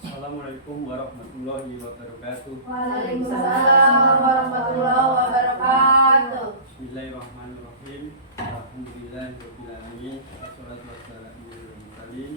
Assalamualaikum warahmatullahi wabarakatuh. Waalaikumsalam warahmatullahi wabarakatuh. Bismillahirrahmanirrahim. Alhamdulillahirabbil alamin. Wassalatu wassalamu ala mursalin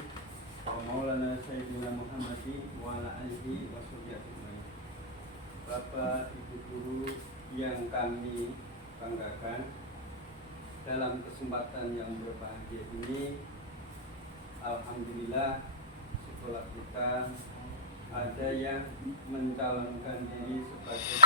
wa maulana sayyidina Muhammadin wa ala alihi washabbihi ajmain. Bapak Ibu guru yang kami banggakan, dalam kesempatan yang berbahagia ini, alhamdulillah sekolah kita ada yang mencalonkan diri sebagai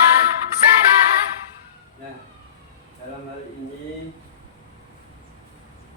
nah, dalam hal ini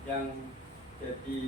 yang jadi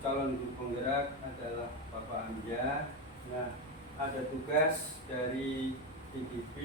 calon guru penggerak adalah Bapak Amjad. Nah, ada tugas dari IGP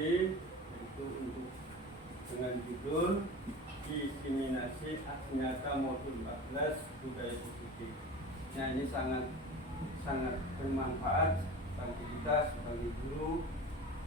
yaitu untuk dengan judul diseminasi aksi nyata modul 14 budaya positif. Nah, ini sangat bermanfaat bagi kita sebagai guru,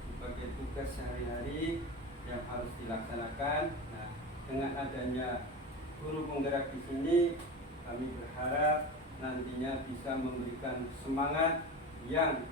sebagai tugas sehari-hari yang harus dilaksanakan. Nah, dengan adanya guru penggerak di sini, kami berharap nantinya bisa memberikan semangat yang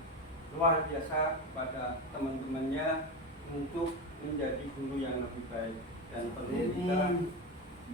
luar biasa kepada teman-temannya untuk menjadi guru yang lebih baik. Dan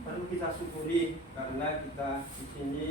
perlu kita syukuri karena kita di sini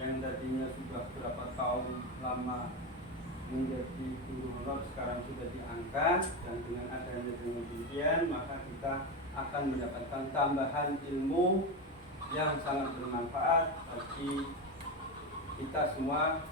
yang tadinya sudah berapa tahun lama menjadi guru honor sekarang sudah diangkat, dan dengan adanya demikian maka kita akan mendapatkan tambahan ilmu yang sangat bermanfaat bagi kita semua,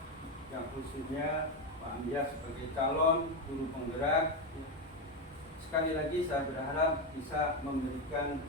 yang khususnya Pak Amjad sebagai calon guru penggerak. Sekali lagi saya berharap bisa memberikan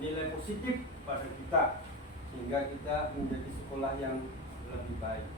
nilai positif pada kita sehingga kita menjadi sekolah yang lebih baik.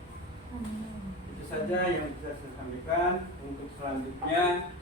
Itu saja yang bisa saya sampaikan. Untuk selanjutnya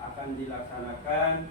akan dilaksanakan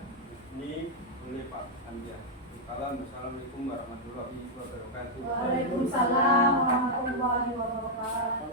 ini oleh Pak Amjad. Assalamualaikum warahmatullahi wabarakatuh. Waalaikumsalam warahmatullahi wabarakatuh.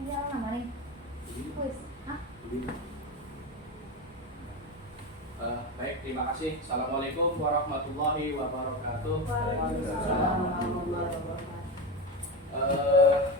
Ini nama nih. Kuis. Hah? Baik, terima kasih. Assalamualaikum warahmatullahi wabarakatuh. Waalaikumsalam warahmatullahi wabarakatuh.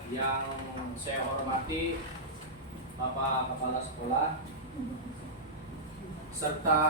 Yang saya hormati Bapak Kepala Sekolah serta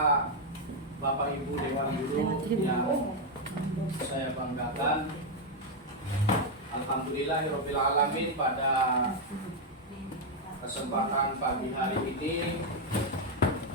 Bapak Ibu Dewan Guru yang saya banggakan. Alhamdulillahirabbil alamin, pada kesempatan pagi hari ini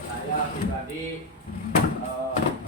saya pribadi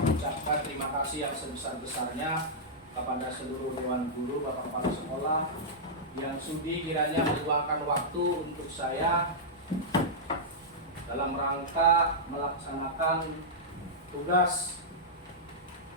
mengucapkan terima kasih yang sebesar-besarnya kepada seluruh Dewan Guru, Bapak Kepala Sekolah yang sudi kiranya meluangkan waktu untuk saya dalam rangka melaksanakan tugas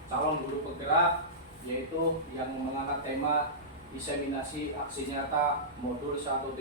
calon guru penggerak, yaitu yang mengangkat tema diseminasi aksi nyata modul 1.4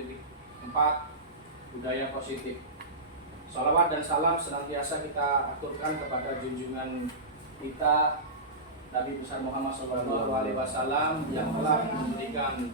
budaya positif. Salawat dan salam senantiasa kita aturkan kepada junjungan kita Nabi besar Muhammad SAW yang telah memberikan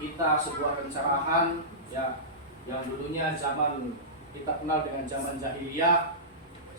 kita sebuah pencerahan ya, yang dulunya zaman kita kenal dengan zaman jahiliyah,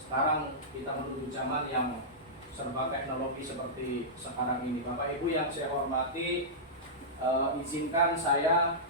sekarang kita menuju zaman yang serba teknologi seperti sekarang ini. Bapak Ibu yang saya hormati, izinkan saya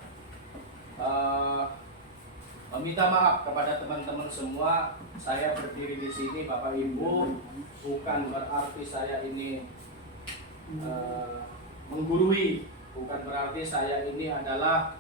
meminta maaf kepada teman-teman semua. Saya berdiri di sini, Bapak Ibu, bukan berarti saya ini menggurui, bukan berarti saya ini adalah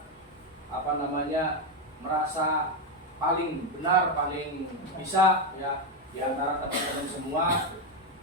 merasa paling benar, paling bisa ya di antara teman-teman semua.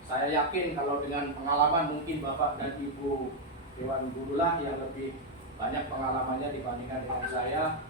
Saya yakin kalau dengan pengalaman mungkin Bapak dan Ibu Dewan Guru lah yang lebih banyak pengalamannya dibandingkan dengan saya.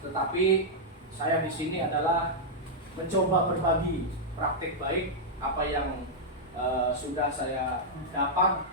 Tetapi saya di sini adalah mencoba berbagi praktik baik apa yang sudah saya dapat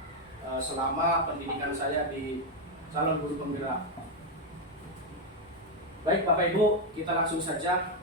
selama pendidikan saya di calon guru penggerak. Baik Bapak Ibu, kita langsung saja.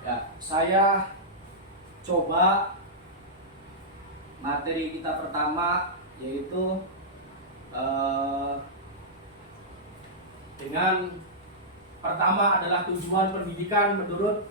Ya, saya coba materi kita pertama yaitu dengan pertama adalah tujuan pendidikan menurut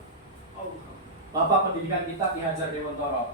Bapak Pendidikan kita Ki Hajar Dewantara.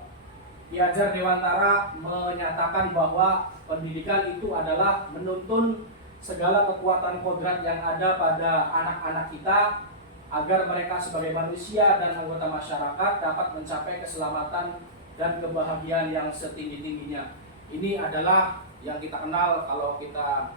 Ki Hajar Dewantara menyatakan bahwa pendidikan itu adalah menuntun segala kekuatan kodrat yang ada pada anak-anak kita agar mereka sebagai manusia dan anggota masyarakat dapat mencapai keselamatan dan kebahagiaan yang setinggi-tingginya. Ini adalah yang kita kenal kalau kita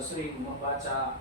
sering membaca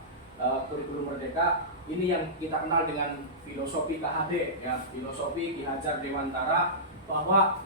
kurikulum Merdeka. Ini yang kita kenal dengan filosofi KHD, ya, filosofi Ki Hajar Dewantara, bahwa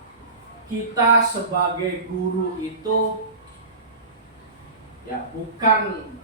kita sebagai guru itu ya bukan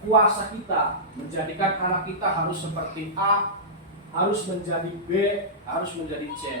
kuasa kita menjadikan anak kita harus seperti A, harus menjadi B, harus menjadi C.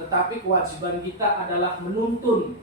Tetapi kewajiban kita adalah menuntun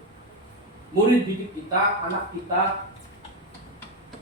murid didik kita, anak kita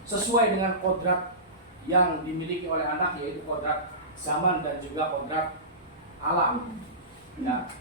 sesuai dengan kodrat yang dimiliki oleh anak, yaitu kodrat zaman dan juga kodrat alam. Ya.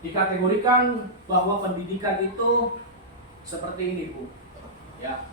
Dikategorikan bahwa pendidikan itu seperti ini, Bu. Ya.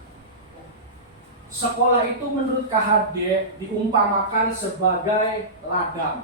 Sekolah itu menurut KHD diumpamakan sebagai ladang.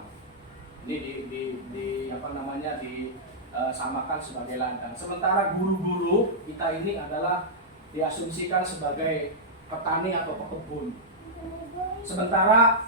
Ini disamakan sebagai ladang. Sementara guru-guru kita ini adalah diasumsikan sebagai petani atau pekebun. Sementara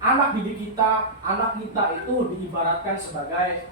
anak didik kita, anak kita itu diibaratkan sebagai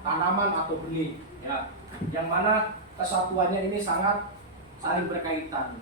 tanaman atau benih, ya, yang mana kesatuannya ini sangat saling berkaitan.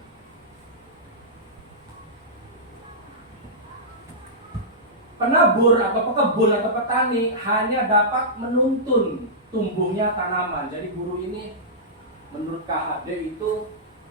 Penabur atau pekebun atau petani hanya dapat menuntun tumbuhnya tanaman. Jadi guru ini menurut KHD itu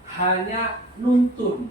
hanya nuntun,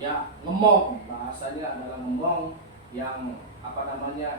ya, ngemong, bahasanya adalah ngemong, yang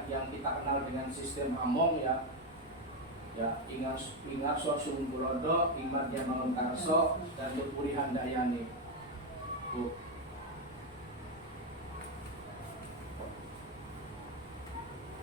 yang kita kenal dengan sistem among, ya, ingat sosum burodo, imat dia manguntarso, dan lupuri handayani.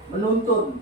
Menuntun,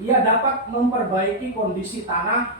ia dapat memperbaiki kondisi tanah,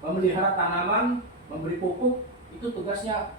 memelihara tanaman, memberi pupuk. Itu tugasnya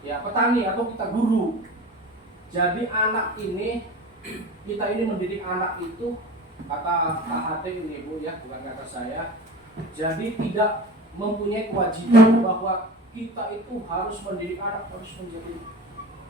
ya petani atau kita guru. Jadi anak ini, kita ini mendidik anak itu, kata KHT ini, Bu, ya, bukan kata saya. Jadi tidak mempunyai kewajiban bahwa kita itu harus mendidik anak, harus menjadi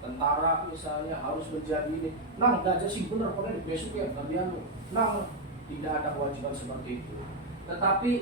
tentara misalnya, harus menjadi ini. Nang, gajah sih bener, pokoknya besok ya bagianmu. Nang, tidak ada kewajiban seperti itu. Tetapi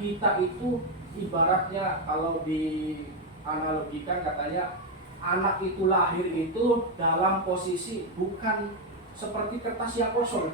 kita itu ibaratnya kalau dianalogikan katanya anak itu lahir itu dalam posisi bukan seperti kertas yang kosong,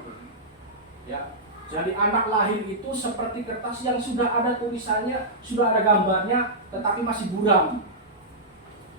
ya. Jadi anak lahir itu seperti kertas yang sudah ada tulisannya, sudah ada gambarnya, tetapi masih buram,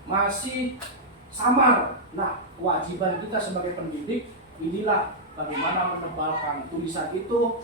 masih samar. Nah, kewajiban kita sebagai pendidik inilah bagaimana menebalkan tulisan itu,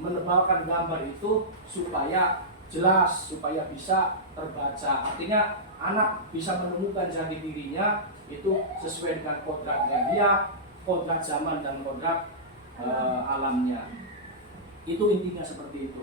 menebalkan gambar itu supaya jelas, supaya bisa terbaca. Artinya anak bisa menemukan jati dirinya itu sesuai dengan kodratnya dia, kodrat zaman dan kodrat alamnya. Itu intinya seperti itu.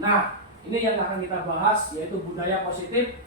Nah, ini yang akan kita bahas, yaitu budaya positif.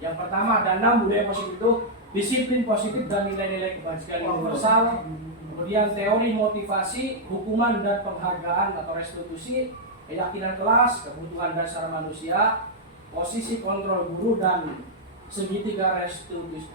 Yang pertama ada 6 budaya positif itu. disiplin positif dan nilai-nilai kebajikan universal, kemudian teori motivasi, hukuman dan penghargaan atau restitusi, keyakinan kelas, kebutuhan dasar manusia, posisi kontrol guru, dan segitiga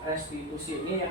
restitusi. Ini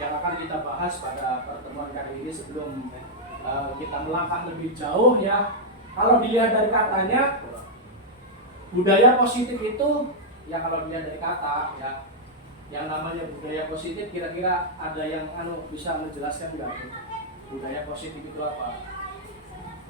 yang akan kita bahas pada pertemuan kali ini. Sebelum kita melangkah lebih jauh ya, kalau dilihat dari katanya, budaya positif itu ya, kalau dilihat dari kata ya, yang namanya budaya positif, kira-kira ada yang bisa menjelaskan nggak? Budaya positif itu apa?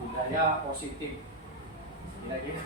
Budaya positif kira-kira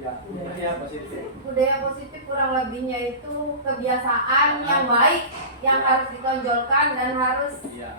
ya, budaya positif. Budaya positif kurang lebihnya itu kebiasaan yang baik yang harus ditonjolkan dan harus Ya.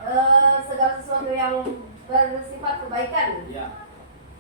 segala sesuatu yang bersifat kebaikan. Ya,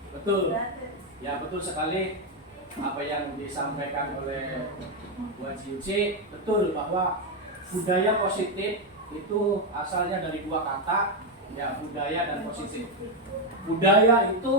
betul. Ya, betul sekali apa yang disampaikan oleh Bu Haji Uci. Betul bahwa budaya positif itu asalnya dari dua kata, ya, budaya dan positif. Budaya itu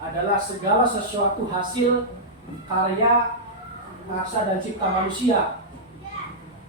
adalah segala sesuatu hasil karya karsa dan cipta manusia.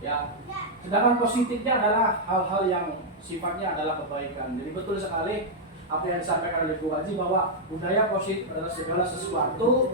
Ya. Sedangkan positifnya adalah hal-hal yang sifatnya adalah kebaikan. Jadi betul sekali apa yang disampaikan oleh Bu Haji bahwa budaya positif adalah segala sesuatu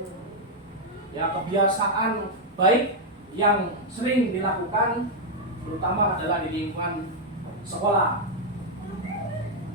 ya, kebiasaan baik yang sering dilakukan, terutama adalah di lingkungan sekolah.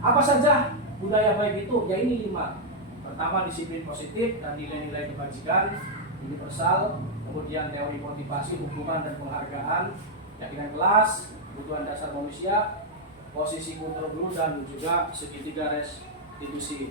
Apa saja budaya baik itu? Ya, ini 5. Pertama, disiplin positif dan nilai-nilai kebajikan universal, kemudian teori motivasi, hukuman dan penghargaan, keyakinan kelas, kebutuhan dasar manusia, posisi kontrol guru, dan juga segitiga restitusi.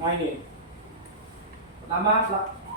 Nah, ini pertama,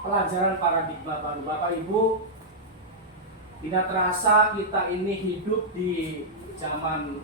pelajaran paradigma baru. Bapak Ibu, tidak terasa kita ini hidup di zaman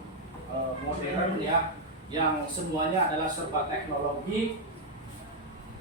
modern ya, yang semuanya adalah serba teknologi,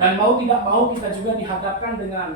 dan mau tidak mau kita juga dihadapkan dengan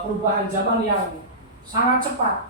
perubahan zaman yang sangat cepat,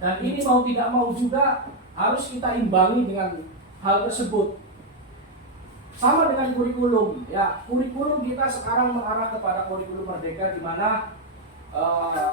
dan ini mau tidak mau juga harus kita imbangi dengan hal tersebut. Sama dengan kurikulum ya, kurikulum kita sekarang mengarah kepada kurikulum merdeka, di mana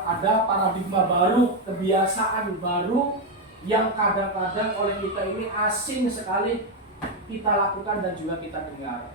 ada paradigma baru, kebiasaan baru yang kadang-kadang oleh kita ini asing sekali kita lakukan dan juga kita dengar.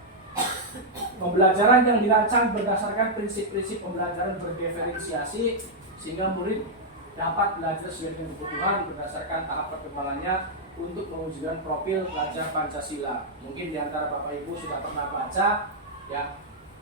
Pembelajaran yang dirancang berdasarkan prinsip-prinsip pembelajaran berdiferensiasi, sehingga murid dapat belajar sesuai dengan kebutuhan berdasarkan tahap perkembangannya untuk mewujudkan profil pelajar Pancasila. Mungkin diantara Bapak Ibu sudah pernah baca ya,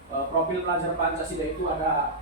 profil pelajar Pancasila itu ada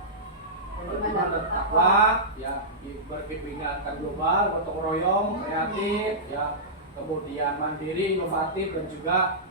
bagaimana bertakwa, ya, berkebinekaan global, gotong royong, kreatif, ya, kemudian mandiri, inovatif, dan juga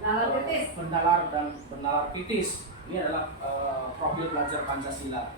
benalar kritis. Ini adalah profil pelajar Pancasila.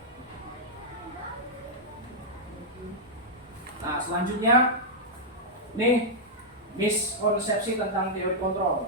Nah, selanjutnya nih, miskonsepsi tentang teori kontrol.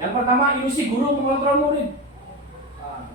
Yang pertama, ilusi guru mengontrol murid.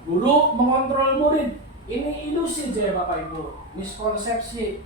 Guru mengontrol murid, ini ilusi aja Bapak Ibu. Miskonsepsi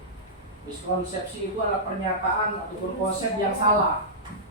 itu adalah pernyataan ataupun konsep yang salah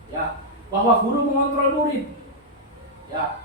ya, bahwa guru mengontrol murid ya,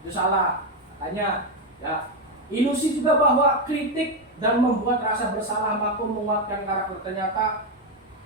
itu salah katanya ya. Ilusi juga bahwa kritik dan membuat rasa bersalah mampu menguatkan karakter. Ternyata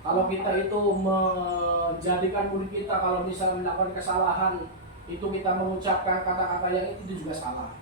kalau kita itu menjadikan murid kita, kalau misalnya melakukan kesalahan itu kita mengucapkan kata-kata yang itu juga salah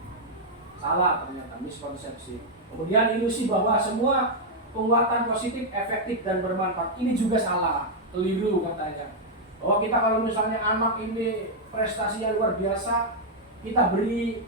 ternyata, miskonsepsi. Kemudian ilusi bahwa semua penguatan positif efektif dan bermanfaat, ini juga salah, keliru katanya. Bahwa kita kalau misalnya anak ini prestasinya luar biasa, kita beri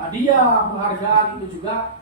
hadiah, penghargaan, itu juga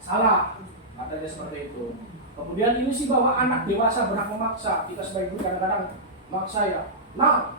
salah katanya, seperti itu. Kemudian ilusi bahwa anak dewasa berhak memaksa. Kita sebagai guru kadang-kadang maksa ya, nah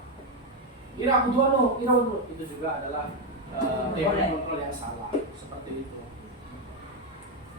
kira aku dua itu juga adalah teori kontrol yang salah, seperti itu.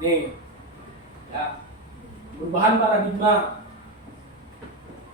Nih ya, perubahan paradigma.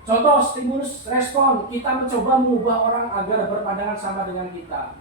Contoh, stimulus respon, kita mencoba mengubah orang agar berpandangan sama dengan kita.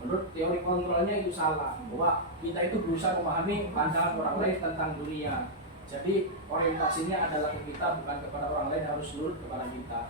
Menurut teori kontrolnya itu salah, bahwa kita itu berusaha memahami pandangan orang lain tentang dunia. Jadi orientasinya adalah ke kita, bukan kepada orang lain, harus nurut kepada kita.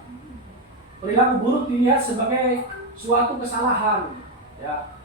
Perilaku buruk dilihat sebagai suatu kesalahan ya.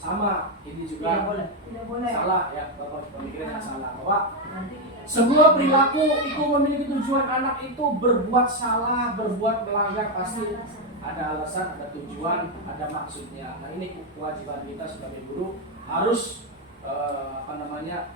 sama, ini Tidak juga boleh. Tidak boleh. salah ya, Bapak pemikirannya salah bahwa Nanti semua perilaku itu memiliki tujuan. Anak itu berbuat salah, berbuat melanggar pasti ada alasan, ada tujuan, ada maksudnya. Nah ini kewajiban kita sebagai guru harus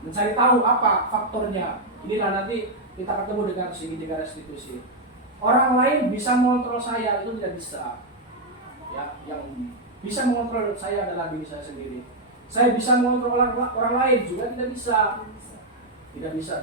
mencari tahu apa faktornya. Inilah nanti kita ketemu dengan segitiga restitusi. Orang lain bisa mengontrol saya, itu tidak bisa. Ya, yang bisa mengontrol saya adalah diri saya sendiri. Saya bisa mengontrol orang lain juga tidak bisa. Tidak bisa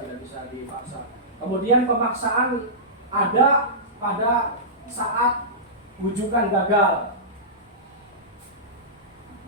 dipaksa. Kemudian pemaksaan ada pada saat bujukan gagal.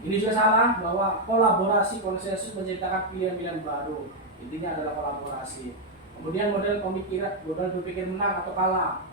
Ini juga salah, bahwa kolaborasi konsensus menciptakan pilihan-pilihan baru. Intinya adalah kolaborasi. Kemudian model berpikir menang atau kalah.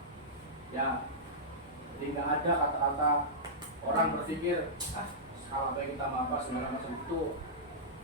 Ya, jadi nggak ada kata-kata orang berpikir kalah baik kita apa segala macam, itu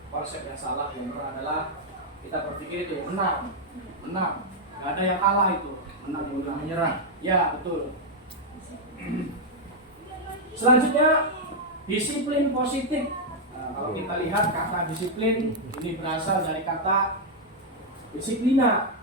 konsep yang salah. Yang benar adalah kita berpikir itu menang, nggak ada yang kalah, itu menang. menyerah. Ya betul. Selanjutnya disiplin positif. Nah, kalau kita lihat kata disiplin ini berasal dari kata disiplina,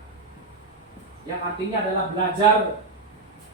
yang artinya adalah belajar.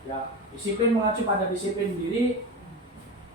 Ya, disiplin mengacu pada disiplin diri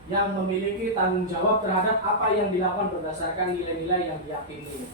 yang memiliki tanggung jawab terhadap apa yang dilakukan berdasarkan nilai-nilai yang diyakini.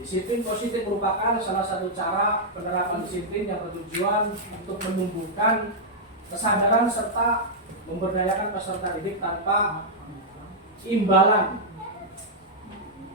Disiplin positif merupakan salah satu cara penerapan disiplin yang bertujuan untuk menumbuhkan kesadaran serta memberdayakan peserta didik tanpa imbalan.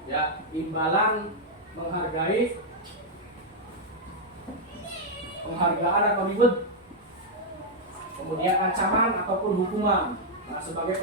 Ya, imbalan menghargai, penghargaan atau reward, kemudian ancaman ataupun hukuman. Nah, sebagai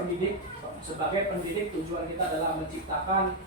pendidik tujuan kita adalah menciptakan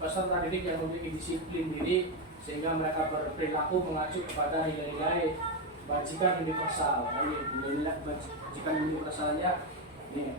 peserta didik yang memiliki disiplin diri sehingga mereka berperilaku mengacu kepada nilai-nilai bajikan universal. Nah, ini nilai bajikan universalnya ini.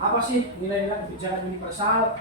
Apa sih nilai-nilai kebijakan universal?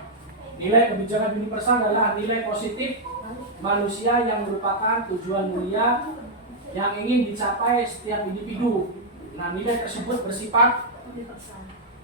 Nilai kebijakan universal adalah nilai positif manusia yang merupakan tujuan mulia yang ingin dicapai setiap individu. Nah, nilai tersebut bersifat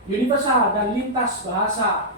universal dan lintas bahasa,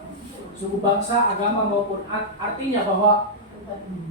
suku, bangsa, agama maupun artinya bahwa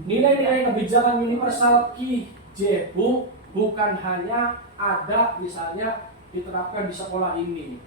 nilai-nilai kebijakan universal KIJBU bukan hanya ada misalnya diterapkan di sekolah ini,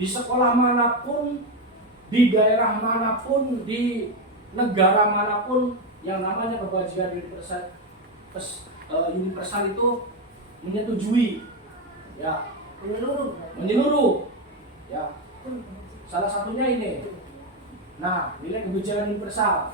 di sekolah manapun, di daerah manapun, di negara manapun yang namanya kebajikan universal itu menyetujui, ya, menyeluruh, ya. Salah satunya ini. Nah, nilai kebijakan universal.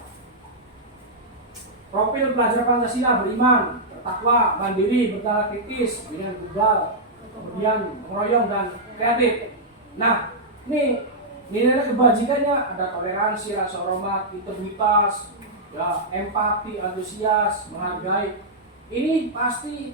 Profil pelajar Pancasila beriman, bertakwa, mandiri, bernalar kritis, dengan bugal, kemudian mengeroyong dan kreatif. Nah, ini nilai kebajikannya ada toleransi, rasa hormat, integritas, ya, empati, antusias, menghargai. Ini pasti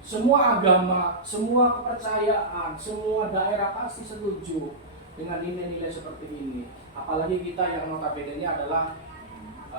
semua agama, semua kepercayaan, semua daerah pasti setuju dengan nilai-nilai seperti ini. Apalagi kita yang notabene-nya adalah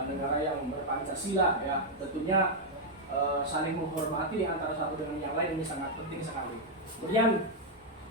negara yang berpancasila, ya, tentunya saling menghormati antara satu dengan yang lain ini sangat penting sekali. Kemudian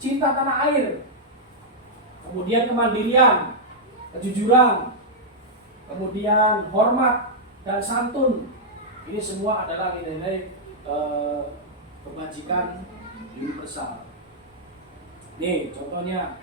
cinta tanah air, kemudian kemandirian, kejujuran, kemudian hormat dan santun. Ini semua adalah nilai-nilai kebajikan universal. Nih contohnya,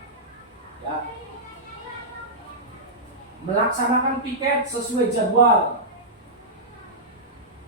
ya, melaksanakan piket sesuai jadwal,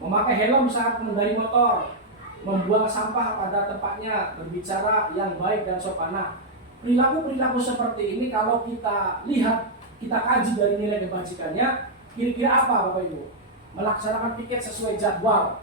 memakai helm saat mengendarai motor, membuang sampah pada tempatnya, berbicara yang baik dan sopan. Nah, perilaku-perilaku seperti ini kalau kita lihat, kita kaji dari nilai kebajikannya, kira-kira apa Bapak Ibu? Melaksanakan piket sesuai jadwal.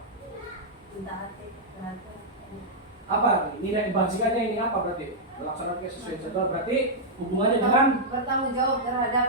Apa nilai kebajikannya ini apa berarti? Melaksanakan piket sesuai jadwal berarti hubungannya dengan bertanggung jawab terhadap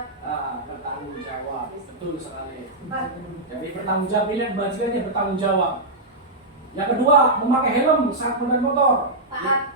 bertanggung jawab. Betul sekali. Jadi bertanggung jawab, nilai kebajikannya bertanggung jawab. Yang kedua, memakai helm saat mengendarai motor. taat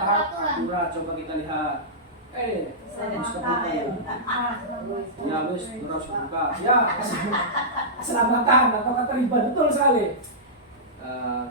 Taat aturan. Coba kita lihat. Ya, wis terus buka. Ya, keselamatan atau keterlibatan, betul sekali.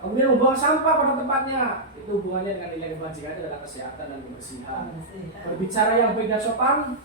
Kemudian membuang sampah pada tempatnya, itu hubungannya dengan nilai kebajikan adalah kesehatan dan kebersihan. Berbicara yang baik dan sopan,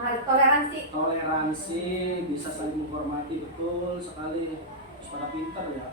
toleransi. Toleransi, bisa saling menghormati, betul sekali. Harus pada pintar ya.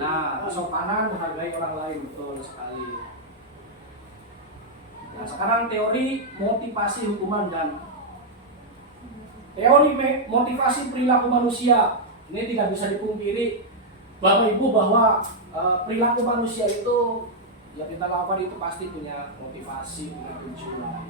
Nah, kesopanan menghargai orang lain, betul sekali. Nah, sekarang teori motivasi hukuman dan teori motivasi perilaku manusia. Ini tidak bisa dipungkiri Bapak Ibu bahwa perilaku manusia itu yang kita lakukan itu pasti punya motivasi, punya tujuan.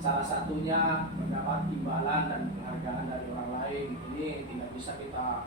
Salah satunya mendapat imbalan dan penghargaan dari orang lain. Ini tidak bisa kita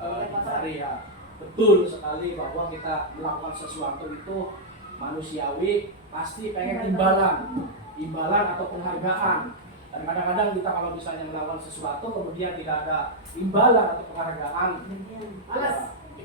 hindari ya. Betul sekali bahwa kita melakukan sesuatu itu manusiawi, pasti pengen imbalan atau penghargaan. Dan kadang-kadang kita kalau misalnya melakukan sesuatu kemudian tidak ada imbalan atau penghargaan,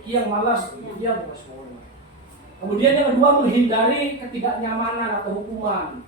yang malas, yang bersemangat. Kemudian yang kedua, menghindari ketidaknyamanan atau hukuman.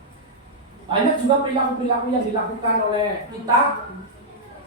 Banyak juga perilaku-perilaku yang dilakukan oleh kita,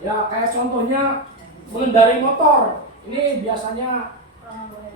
ya kayak contohnya mengendarai motor. Ini biasanya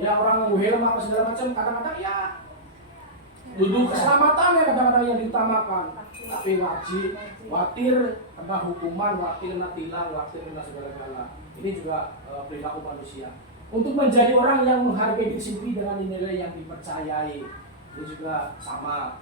ya orang nunggu helm apa segala macam, kadang-kadang ya duduk keselamatannya kadang-kadang yang diutamakan, tapi khawatir kena hukuman, khawatir kena tilang, khawatir kena segala-gala. Ini juga perilaku manusia. Untuk menjadi orang yang menghargai diri sendiri dengan nilai yang dipercayai, itu juga sama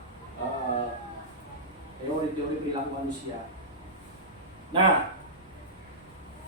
teori-teori perilaku manusia. Nah,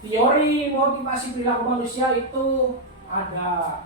teori motivasi perilaku manusia itu ada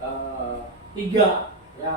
3 ya.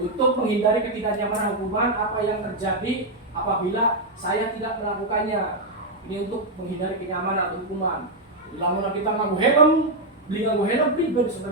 Untuk menghindari ketidaknyamanan hukuman, apa yang terjadi apabila saya tidak melakukannya. Ini untuk menghindari kenyamanan atau hukuman. Bila kita nganggo helm, bisa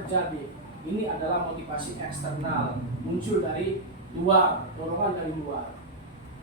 terjadi. Ini adalah motivasi eksternal, muncul dari luar, dorongan dari luar.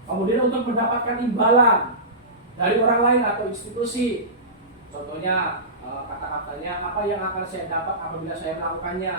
Kemudian untuk mendapatkan imbalan dari orang lain atau institusi. Contohnya kata-katanya apa yang akan saya dapat apabila saya melakukannya.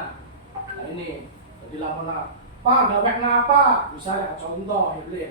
Nah ini, jadi lamona Pak, gawek apa? Misalnya contoh, ya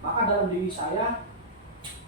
maka dalam diri saya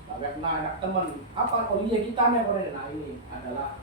gawek anak teman. Apa? Oh iya kita nih, nah ini adalah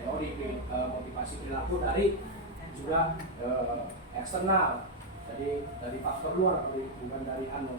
teori motivasi perilaku dari juga eksternal, jadi dari faktor luar, bukan dari anu.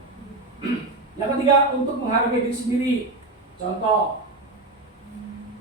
Yang ketiga, untuk menghargai diri sendiri. Contoh,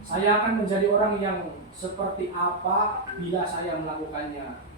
saya akan menjadi orang yang seperti apa bila saya melakukannya.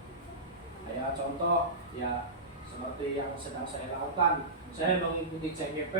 Ya contoh ya seperti yang sedang saya lakukan, saya mengikuti CGP.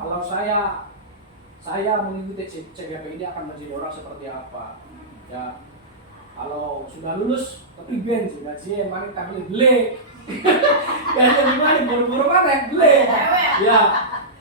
Kalau saya mengikuti CGP ini akan menjadi orang seperti apa? Ya kalau sudah lulus tapi ben sudah sih mari tampil beli. Ya gimana buru-buru mana beli? Ya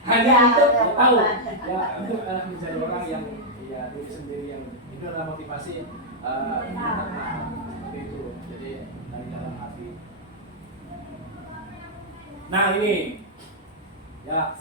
hanya untuk tahu ya untuk menjadi orang yang ya diri sendiri yang itu adalah motivasi seperti itu. Jadi dari dalam hati. Nah ini ya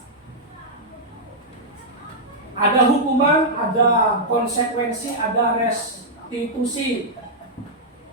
ada hukuman, ada konsekuensi, ada restitusi.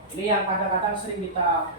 Ini yang kadang-kadang sering kita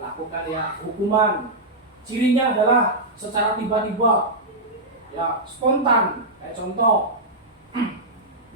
lakukan ya, hukuman. Cirinya adalah secara tiba-tiba, ya spontan. Kayak contoh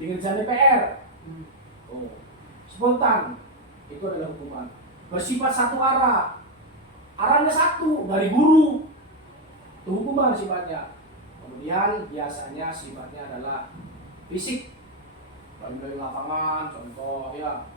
di kerja DPR, spontan, itu adalah hukuman. Bersifat satu arah, arahnya satu dari guru, itu hukuman sifatnya. Kemudian biasanya sifatnya adalah fisik, dari lapangan, contoh ya,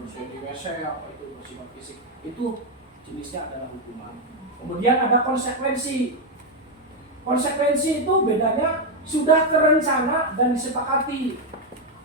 bersih di WC apa itu bersifat fisik, itu jenisnya adalah hukuman. Kemudian ada konsekuensi. Konsekuensi itu bedanya sudah terencana dan disepakati.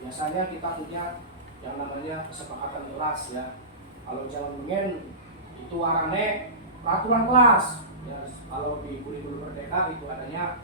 Biasanya kita punya yang namanya kesepakatan kelas ya. Kalau jalan mengen itu arane peraturan kelas. Ya, kalau di kurikulum Merdeka itu adanya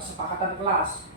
kesepakatan kelas.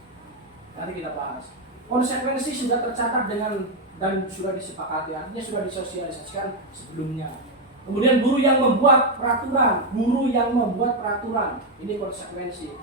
Nanti kita bahas. Konsekuensi sudah tercatat dan sudah disepakati, artinya sudah disosialisasikan sebelumnya. Kemudian guru yang membuat peraturan, ini konsekuensi.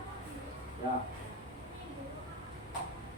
Ya.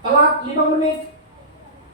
Telat 5 menit,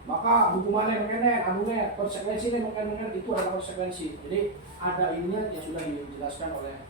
maka hukumannya mengenai, konsekuensinya mengenai itu adalah konsekuensi. Jadi ada ininya yang sudah dijelaskan oleh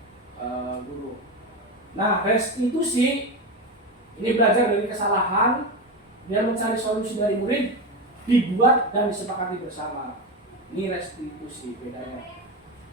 guru. Nah, restitusi ini belajar dari kesalahan, dia mencari solusi dari murid, dibuat dan disepakati bersama. Ini restitusi bedanya.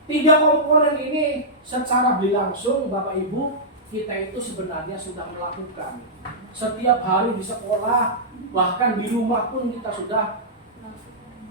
3 komponen ini secara beli langsung Bapak Ibu kita itu sebenarnya sudah melakukan. Setiap hari di sekolah, bahkan di rumah pun kita sudah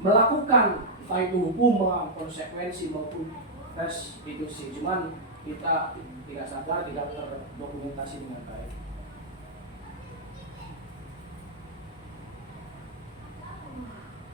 melakukan, entah itu hukuman, konsekuensi maupun restitusi. Cuman kita tidak sadar, tidak terdokumentasi dengan baik.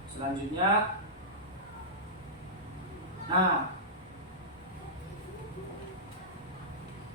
Selanjutnya,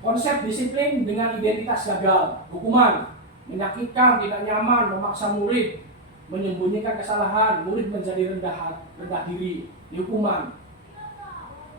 konsep disiplin dengan identitas gagal, hukuman, menyakitkan, tidak nyaman, memaksa murid, menyembunyikan kesalahan, murid menjadi rendah diri, dihukuman.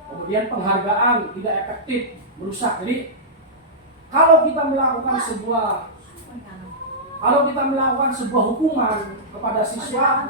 Kemudian penghargaan tidak efektif, merusak. Jadi kalau kita melakukan sebuah hukuman kepada siswa,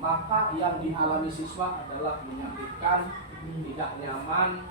maka yang dialami siswa adalah menyakitkan, tidak nyaman,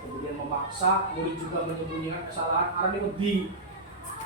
kemudian memaksa, murid juga menyembunyikan kesalahan karena wedi.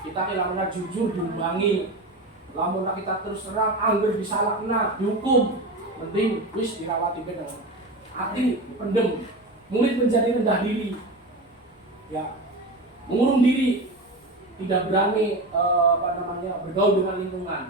Kita lamun jujur diumbangi, lamun kita terus terang angger disalahna, dihukum, penting wis dirawat dengan hati, dipendem. Murid menjadi rendah diri, ya, mengurung diri, tidak berani bergaul dengan lingkungan.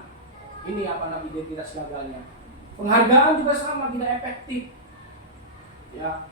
Ini identitas gagalnya. Penghargaan juga sama, tidak efektif, ya.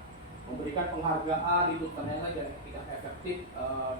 Memberikan penghargaan itu ternyata tidak efektif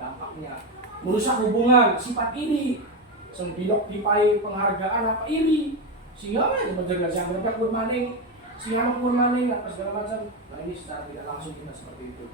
dampaknya. Merusak hubungan, sifat iri, sembidok dipai penghargaan apa iri, sehingga menjaga yang mereka kurmaning, sehingga kurmaning apa segala macam. Nah ini secara tidak langsung kita seperti itu.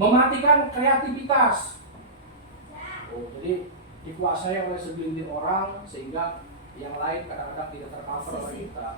Mematikan kreativitas. Jadi dikuasai oleh segelintir orang sehingga yang lain kadang-kadang tidak tercover oleh kita.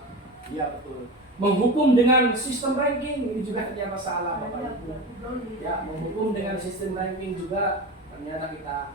Iya betul. Menghukum dengan sistem ranking ini juga ternyata salah Bapak Ibu. Ya, menghukum dengan sistem ranking juga ternyata kita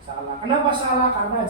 salah. Kenapa salah? Karena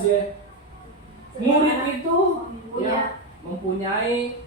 murid itu ya mempunyai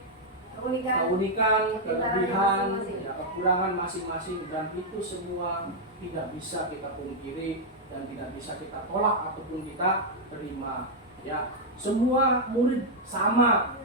keunikan, kelebihan, ya, kekurangan masing-masing dan itu semua tidak bisa kita pungkiri dan tidak bisa kita tolak ataupun kita terima. Ya, semua murid sama.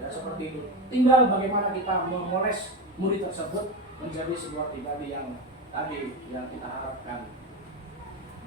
Ya, seperti itu. Tinggal bagaimana kita memoles murid tersebut menjadi sebuah pribadi yang tadi yang kita harapkan.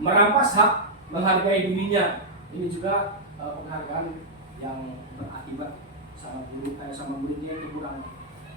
Merampas hak menghargai dirinya. Ini juga penghargaan yang berakibat sama muridnya itu kurang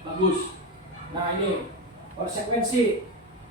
bagus. Nah ini konsekuensi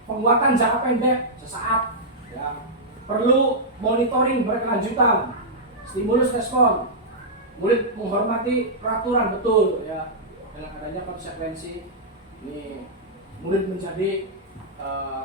penguatan jangka pendek sesaat. Ya. Perlu monitoring berkelanjutan. Stimulus respon. Murid menghormati peraturan betul ya. Dengan adanya konsekuensi ini murid menjadi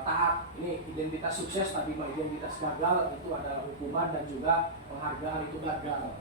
taat. Ini identitas sukses tapi identitas gagal itu adalah hukuman dan juga penghargaan itu gagal.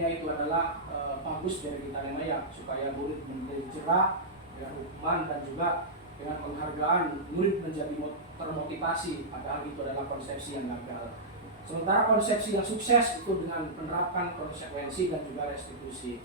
Yang itu adalah bagus dari kita yang layak supaya murid menjadi cerah dengan hukuman dan juga dengan penghargaan murid menjadi termotivasi padahal itu adalah konsepsi yang gagal. Sementara konsepsi yang sukses itu dengan menerapkan konsekuensi dan juga restitusi.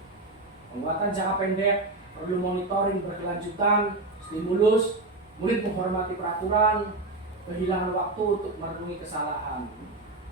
Penguatan jangka pendek, perlu monitoring berkelanjutan, stimulus, murid menghormati peraturan, kehilangan waktu untuk merenungi kesalahan.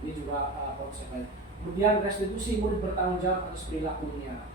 Ini juga konsekuensi. Kemudian restitusi, murid bertanggung jawab atas perilakunya.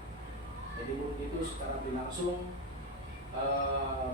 Jadi murid itu secara langsung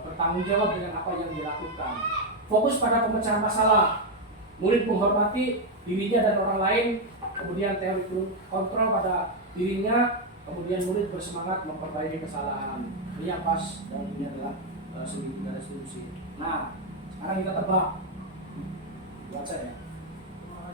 bertanggung jawab dengan apa yang dilakukan. Fokus pada pemecahan masalah. Murid menghormati dirinya dan orang lain, kemudian teori kontrol pada dirinya, kemudian murid bersemangat memperbaiki kesalahan. Ini yang pas dan ini adalah segi restitusi. Nah, sekarang kita tebak. Buat saya.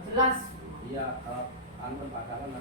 Jelas. Iya, bakalan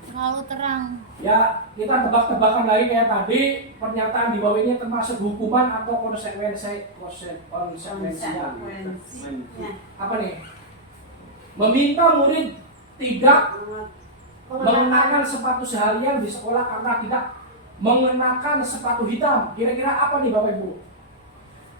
Terlalu terang. Ya, kita tebak-tebakan lagi kayak tadi. Pernyataan di bawah ini termasuk hukuman atau konsekuensinya. Apa nih? Meminta murid tidak mengenakan sepatu seharian di sekolah karena tidak mengenakan sepatu hitam. Kira-kira apa nih Bapak Ibu?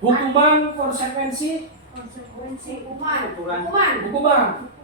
Hukuman, konsekuensi? Hukuman.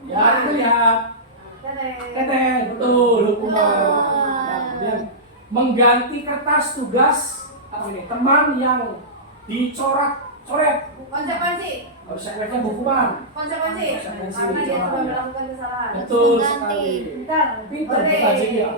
Ya, kita lihat. Betul, hukuman. Nah, kemudian mengganti kertas tugas apa ini? Teman yang dicoret. Konsekuensinya hukuman. Konsekuensi. Karena dia sudah melakukan kesalahan. Betul sekali. Pintar kita ya.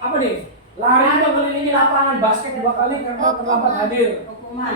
Apa nih? Lari mengelilingi lapangan basket 2 kali karena terlambat hadir. Hukuman.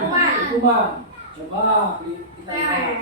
Hukuman. Coba kita lihat.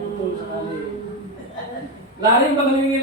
Betul sekali. Lari mengelilingi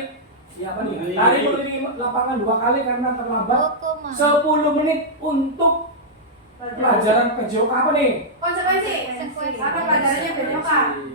apa nih? Lari mengelilingi lapangan 2 kali karena terlambat. Hukuman. 10 menit untuk pelajaran PJOK apa nih? Konsekuensi. Apa pelajarannya PJOK?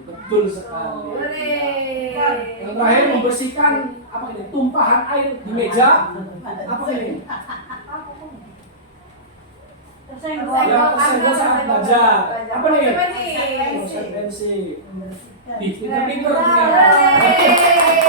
Betul sekali. Hore. Yang terakhir membersihkan apa ini? Tumpahan air di meja. Apa ini? Ya, kesenggol saat belajar. Apa nih? Konsekuensi. Di pinter-pinter ternyata.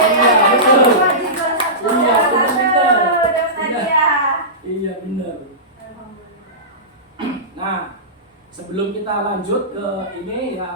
Iya, betul. Iya, pinter-pinter. Iya, benar. Nah, sebelum kita lanjut ke ini ya,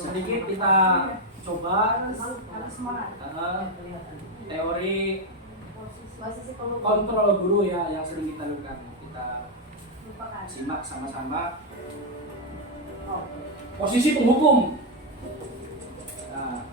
sedikit kita coba teori kontrol guru ya yang sering kita lakukan. Kita simak sama-sama. Posisi penghukum. Nah,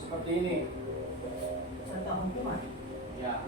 seperti ini. Ya.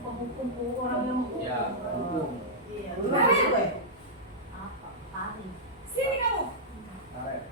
Penghukum orang yang menghukum. Ya, hukum. Sini kamu. Tarik.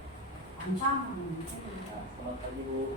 Ancaman. Nah, selamat pagi Bu.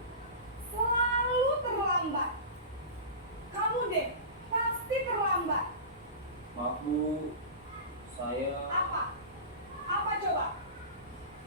Selalu terlambat. Kamu deh pasti terlambat. Maaf Bu, saya Apa? Apa coba?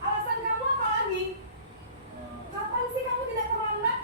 Alasan kamu apa lagi? Kapan sih kamu tidak terlambat?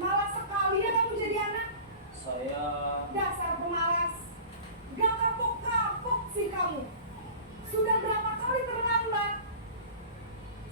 Malas sekali ya kamu jadi anak. saya Dasar pemalas. Gak kapok-kapok sih kamu. Sudah berapa kali terlambat?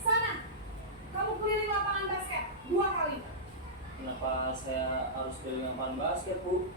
Sana, kamu keliling lapangan basket 2 kali. Kenapa saya harus keliling lapangan basket, Bu?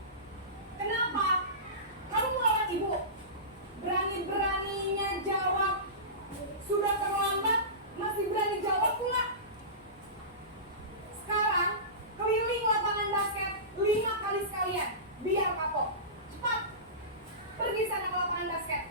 Kenapa? Kamu melawan ibu. Berani-beraninya jawab. Sudah terlambat, masih berani jawab pula. Sekarang, keliling lapangan basket 5 kali sekalian. Biar kapok. Cepat. Pergi sana ke lapangan basket.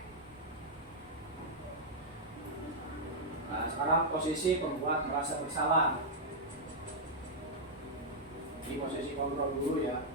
Nah, sekarang posisi pembuat merasa bersalah. Ini posisi kontrol dulu ya.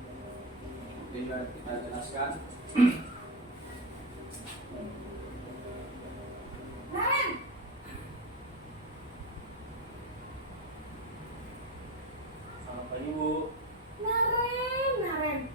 Tinggal kita jelaskan. Naren! Selamat pagi, Bu. Naren.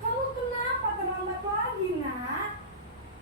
Kamu kenapa terlambat lagi, nak?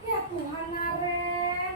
Ya Tuhan, Naren.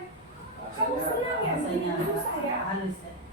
Kamu senang ya sih ibu saya?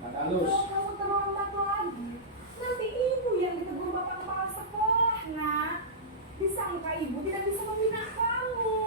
Nggak halus. Kalau kamu terlambat lagi, nanti ibu yang ditegur bapak kepala sekolah, nak. Disangka ibu tidak bisa membina kamu.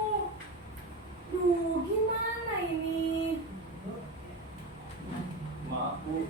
Duh, gimana ini? Maaf, Bu.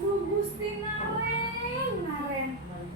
Duh, Gusti Naren.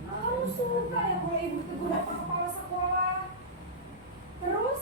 Kamu suka ya kalau ibu tegur bapak kepala sekolah? Terus,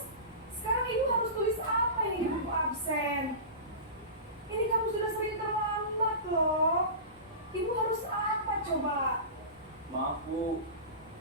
sekarang ibu harus tulis apa ini di buku absen? Ini kamu sudah sering terlambat loh. Ibu harus apa coba? Maaf, Bu.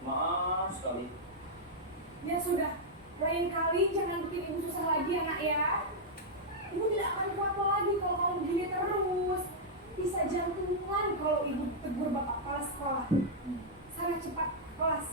Maaf sekali. Ya sudah, lain kali jangan bikin ibu susah lagi ya nak ya. Ibu tidak akan kuat lagi kalau kamu begini terus. Bisa jantungan kalau ibu tegur bapak kepala sekolah. Sana cepat ke kelas.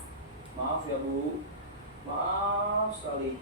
Maaf ya, Bu. Maaf sekali.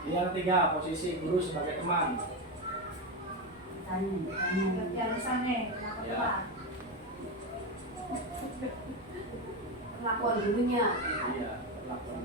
Ini yang ketiga, posisi guru sebagai teman. Ya. Perlakuan gurunya. Iya, perlakuan.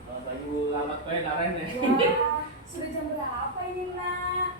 Selamat pagi, Bu. Selamat pagi Naren ya. Wah, sudah jam berapa ini nak?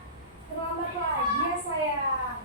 Terlambat lagi ya sayang.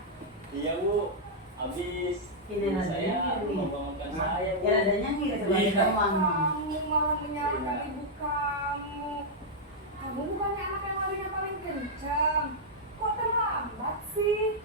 Iya, Bu. Habis. Ini Saya membangunkan saya, Bu. Kamu malah menyalahkan ibu kamu. Kamu bukannya anak yang larinya paling kencang. Kok terlambat sih?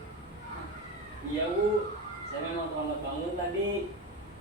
Iya, Bu. Saya memang terlambat bangun tadi.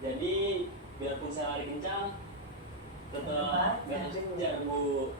Jadi, biarpun saya lari kencang, tetap besok sih kejar, Bu.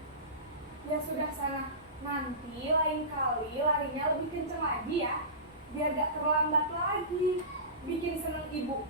Ya sudah sana. Nanti lain kali larinya lebih kencang lagi ya. Biar gak terlambat lagi. Bikin seneng ibu.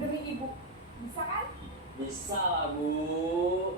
Demi ibu. Bisa kan? Bisa lah, Bu.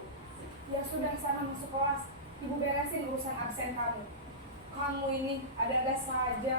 Ya sudah sana masuk kelas. Ibu beresin urusan absen kamu. Kamu ini ada-ada saja.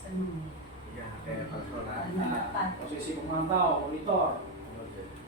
Seneng. Iya, kayak pas sekolah. Nah, posisi pemantau, monitor.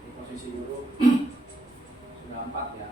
Ini posisi guru sudah 4 ya.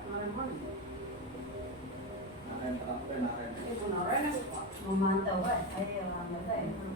Naren terapkan naren. Itu Naren memantau kan, saya orang bata itu.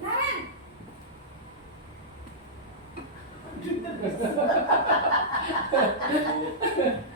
Naren,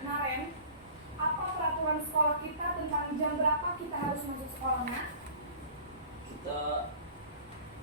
Naren, apa peraturan sekolah kita tentang jam berapa kita harus masuk sekolahnya? Kita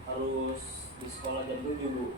harus di sekolah jam 7 Bu.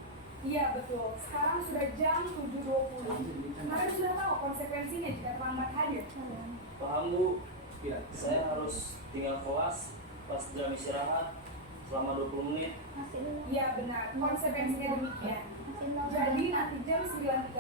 Iya betul, sekarang sudah jam 7.20. Naren sudah tahu konsekuensinya jika terlambat hadir. Paham Bu? Tidak. Saya harus tinggal kelas pas jam istirahat selama 20 menit. Iya benar, konsekuensinya demikian. Jadi nanti jam 9.30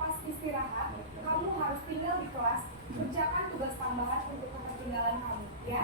pas istirahat, kamu harus tinggal di kelas, kerjakan tugas tambahan untuk ketertinggalan kamu, ya?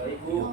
Baik Bu.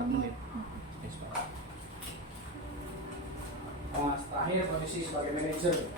Nah, terakhir posisi sebagai manajer.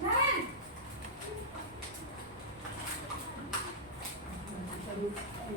Naren,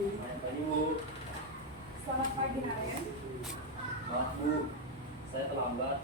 Selamat pagi Bu. selamat pagi Naren. Maaf Bu, saya terlambat.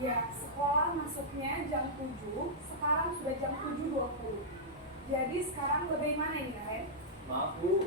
Iya, sekolah masuknya jam 7, sekarang sudah jam 7.20. Jadi sekarang bagaimana ini Naren? Maaf Bu,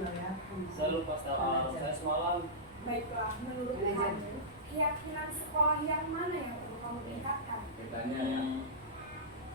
saya lupa setel alarm saya semalam. Baiklah, menurut kamu, keyakinan sekolah yang mana yang perlu kamu tingkatkan? Bedanya ya.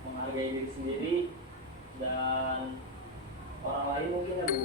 Menghargai diri sendiri dan orang lain mungkin ya Bu.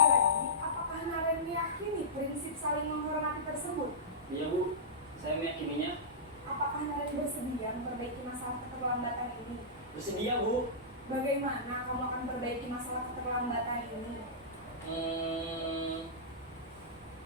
Jadi, apakah Naren meyakini prinsip saling menghormati tersebut? Iya Bu, saya meyakininya. Apakah Naren bersedia memperbaiki masalah keterlambatan ini? Bersedia Bu. Bagaimana kamu akan perbaiki masalah keterlambatan ini?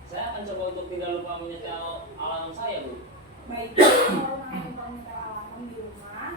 Saya akan coba untuk tidak lupa menyetel alarm saya Bu. Baik, kalau Naren lupa menyetel alarm di rumah,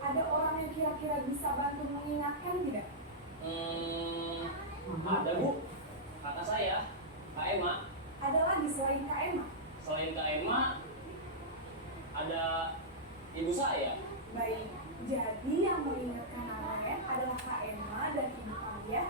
ada orang yang kira-kira bisa bantu mengingatkan tidak? Ada Bu, kakak saya, Kak Emma. Ada lagi selain Kak Emma? Selain Kak Emma, ada ibu saya. Baik, jadi yang mengingatkan Naren adalah Kak Emma dan ibu kamu ya.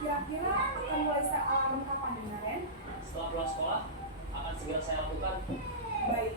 Kira-kira akan mulai set alarm kapan nih Naren? Setelah pulang sekolah, akan segera saya lakukan. Baik,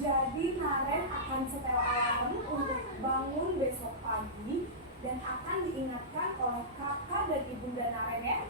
jadi Naren akan setel alarm untuk bangun besok pagi dan akan diingatkan oleh kakak dan ibunda Naren ya.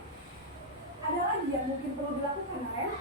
Ada lagi yang mungkin perlu dilakukan Naren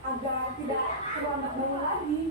agar tidak terlambat bangun lagi.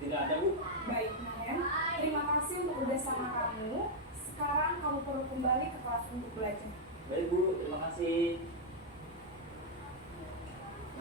Tidak ada Bu. Baik Naren, terima kasih untuk kerjasama kamu. Sekarang kamu perlu kembali ke kelas untuk belajar. Baik Bu, terima kasih.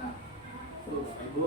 Nah, tuh Bapak Ibu.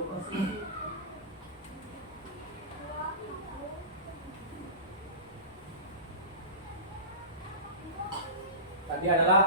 Tadi adalah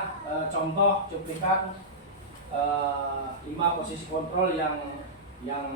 contoh cuplikan 5 posisi kontrol yang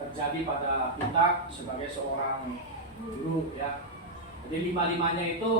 terjadi pada kita sebagai seorang guru ya. Jadi 5-5-nya itu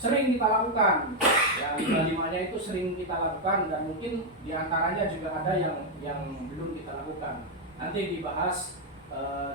sering kita lakukan ya, 5-5-nya itu sering kita lakukan dan mungkin diantaranya juga ada yang belum kita lakukan. Nanti dibahas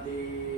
di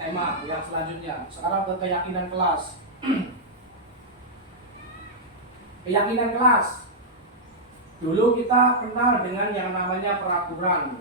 tema yang selanjutnya. Sekarang ke keyakinan kelas. Keyakinan kelas. Dulu kita kenal dengan yang namanya peraturan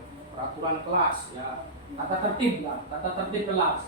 kelas ya, tata tertib kelas.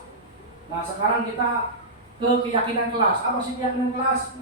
Nah, sekarang kita ke keyakinan kelas. Apa sih keyakinan kelas?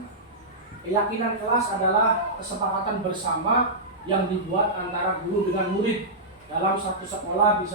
Keyakinan kelas adalah kesepakatan bersama yang dibuat antara guru dengan murid dalam satu sekolah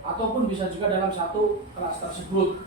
ataupun bisa juga dalam satu kelas tersebut,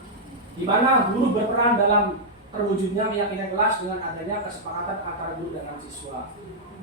di mana guru berperan dalam terwujudnya keyakinan kelas dengan adanya kesepakatan antara guru dengan siswa.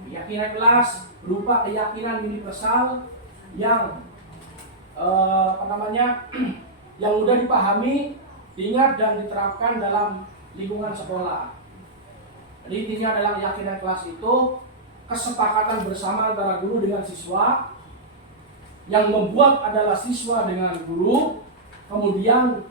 Keyakinan kelas berupa keyakinan universal yang yang mudah dipahami, diingat dan diterapkan dalam lingkungan sekolah. Jadi intinya adalah keyakinan kelas itu kesepakatan bersama antara guru dengan siswa, yang membuat adalah siswa dengan guru, kemudian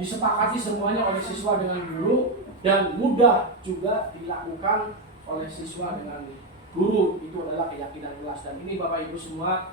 disepakati semuanya oleh siswa dengan guru dan mudah juga dilakukan oleh siswa dengan guru itu adalah keyakinan kelas. Dan ini Bapak Ibu semua,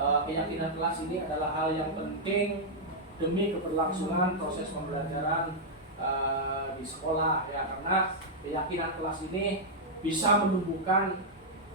keyakinan kelas ini adalah hal yang penting demi keberlangsungan proses pembelajaran di sekolah ya, karena keyakinan kelas ini bisa menumbuhkan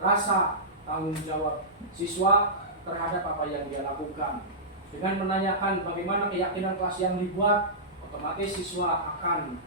rasa tanggung jawab siswa terhadap apa yang dia lakukan. Dengan menanyakan bagaimana keyakinan kelas yang dibuat, otomatis siswa akan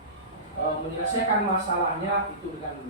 menyelesaikan masalahnya itu dengan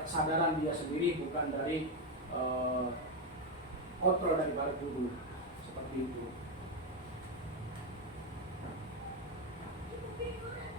kesadaran dia sendiri, bukan dari kontrol dari para guru, seperti itu.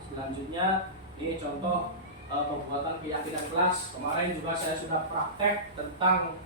Selanjutnya ini contoh pembuatan keyakinan kelas. Kemarin juga saya sudah praktek tentang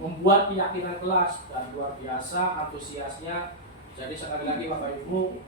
membuat keyakinan kelas, dan luar biasa antusiasnya. Jadi sekali lagi Bapak Ibu,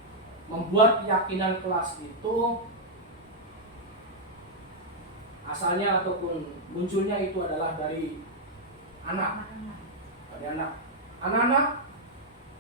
membuat keyakinan kelas itu asalnya ataupun munculnya itu adalah dari anak. Anak-anak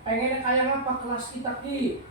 pengen kayak apa kelas kita ki?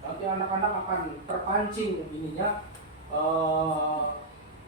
Nanti anak-anak akan terpancing ininya,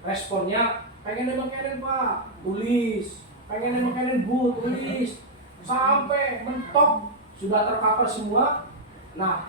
responnya pengen makanan Pak, tulis, pengen makanan Bu, tulis, sampai mentok sudah tercover semua. Nah,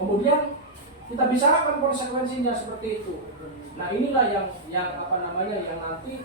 kemudian kita bicarakan konsekuensinya seperti itu. Nah, inilah yang nanti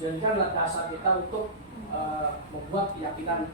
jadikanlah dasar kita untuk membuat keyakinan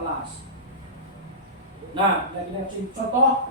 kelas. Nah, contoh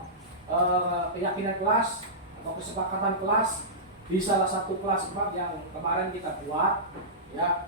keyakinan kelas atau kesepakatan kelas di salah satu kelas 4 yang kemarin kita buat ya,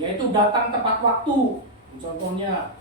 yaitu datang tepat waktu contohnya,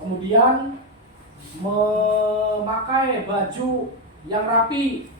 kemudian memakai baju yang rapi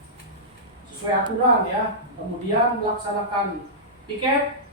sesuai aturan ya, kemudian melaksanakan piket,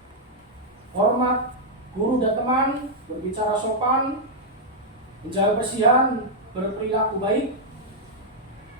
hormat guru dan teman, berbicara sopan, menjaga kebersihan, berperilaku baik,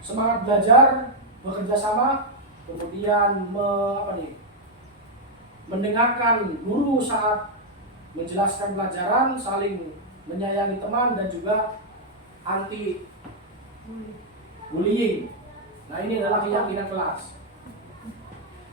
semangat belajar, bekerja sama, kemudian mendengarkan guru saat menjelaskan pelajaran, saling menyayangi teman, dan juga anti bullying. Nah, ini adalah keyakinan kelas.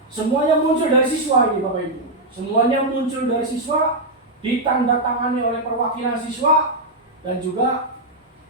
Semuanya muncul dari siswa ini Bapak Ibu. Semuanya muncul dari siswa, ditandatangani oleh perwakilan siswa, dan juga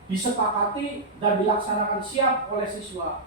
disepakati dan dilaksanakan siap oleh siswa.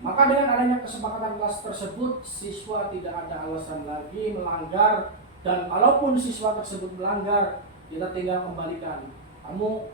Maka dengan adanya kesepakatan kelas tersebut, siswa tidak ada alasan lagi melanggar, dan kalaupun siswa tersebut melanggar, kita tinggal kembalikan. Kamu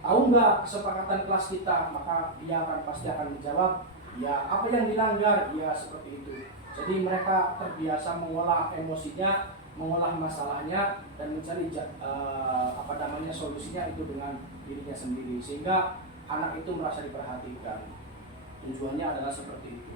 tahu nggak kesepakatan kelas kita? Maka dia pasti akan menjawab, ya apa yang dilanggar? Ya seperti itu. Jadi mereka terbiasa mengolah emosinya, mengolah masalahnya, dan mencari solusinya itu dengan dirinya sendiri, sehingga anak itu merasa diperhatikan. Tujuannya adalah seperti itu.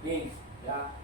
Nih ya,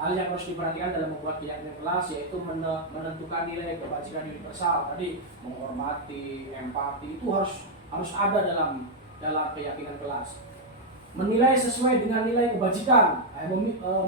hal yang harus diperhatikan dalam membuat keyakinan kelas yaitu menentukan nilai kebajikan universal. Tadi menghormati, empati itu harus ada dalam keyakinan kelas. Menilai sesuai dengan nilai kebajikan,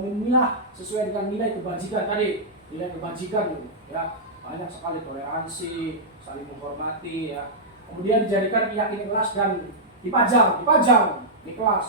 memilah sesuai dengan nilai kebajikan tadi, nilai kebajikan ya, banyak sekali toleransi, saling menghormati ya. Kemudian dijadikan keyakinan kelas dan dipajang di kelas.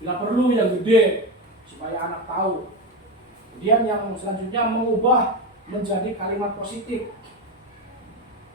Bila perlu yang gede supaya anak tahu. Kemudian yang selanjutnya mengubah menjadi kalimat positif.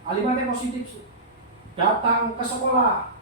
Kalimatnya positif, datang ke sekolah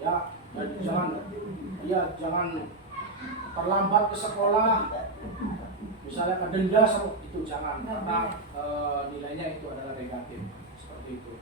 ya, dan jangan terlambat ke sekolah, misalnya ke denda itu jangan, karena nilainya itu adalah negatif, seperti itu.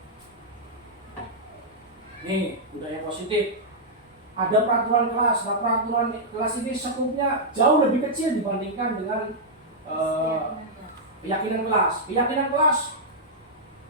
Nih budaya positif, ada peraturan kelas. Nah, peraturan kelas ini sekupnya jauh lebih kecil dibandingkan dengan keyakinan kelas. Keyakinan kelas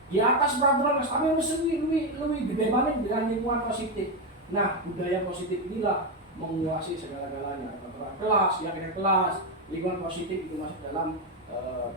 di atas peraturan kelas, kami lebih gede banget dengan lingkungan positif. Nah, budaya positif inilah menguasai segala-galanya. Peraturan kelas, keyakinan kelas, lingkungan positif itu masuk dalam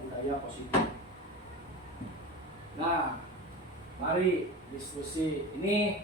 budaya positif. Nah, mari diskusi ini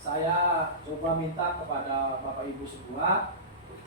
saya coba minta kepada Bapak Ibu semua.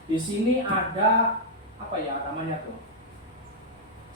Di sini ada apa ya namanya tuh?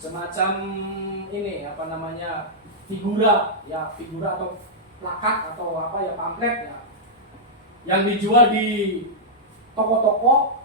Semacam ini figura atau plakat atau apa ya, pamflet ya, yang dijual di toko-toko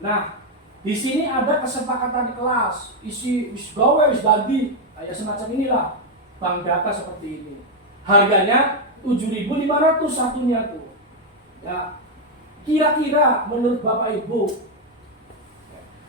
Nah, di sini ada kesepakatan di kelas, isi wis gawe wis dadi, kayak semacam inilah bank data seperti ini. Harganya 7.500 satunya tuh. Ya, kira-kira menurut Bapak Ibu,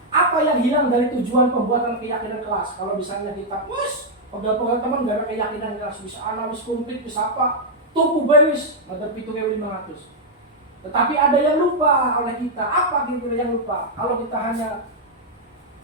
apa yang hilang dari tujuan pembuatan keyakinan kelas? Kalau misalnya kita, pegawai teman gak ada keyakinan kelas, bisa analis komplit, bisa apa? Tuku bewis, ada 7.500. Tetapi ada yang lupa oleh kita. Apa kira-kira yang lupa? Kalau kita hanya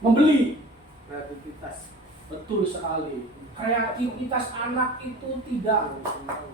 membeli kreativitas, betul sekali. Kreativitas anak itu tidak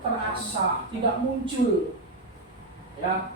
terasa, tidak muncul. Ya,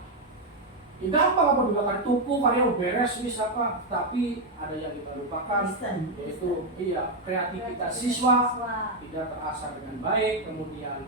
gampang apa juga kan tuku karya beres wis apa, tapi ada yang kita lupakan, yaitu kreativitas siswa tidak terasa dengan baik. Kemudian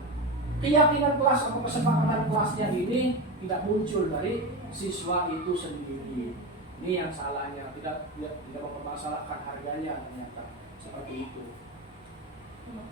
keyakinan kelas atau kesepakatan kelasnya ini tidak muncul dari siswa itu sendiri. Ini yang salahnya, tidak mempermasalahkan harganya, ternyata seperti itu.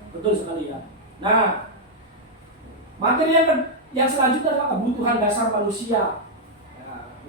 Betul sekali ya. Nah, materi yang selanjutnya adalah kebutuhan dasar manusia.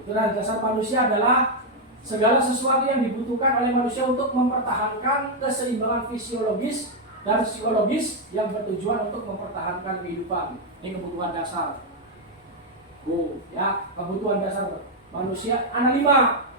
Kebutuhan dasar manusia adalah segala sesuatu yang dibutuhkan oleh manusia untuk mempertahankan keseimbangan fisiologis dan psikologis yang bertujuan untuk mempertahankan kehidupan. Ini kebutuhan dasar. Kebutuhan dasar manusia. Ada 5.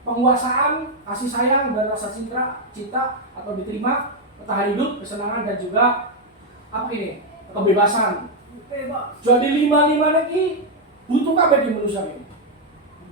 Penguasaan, kasih sayang, dan rasa cinta atau diterima, bertahan hidup, kesenangan, dan juga apa ini? Kebebasan. Jadi 5 lagi butuh apa di manusia ini?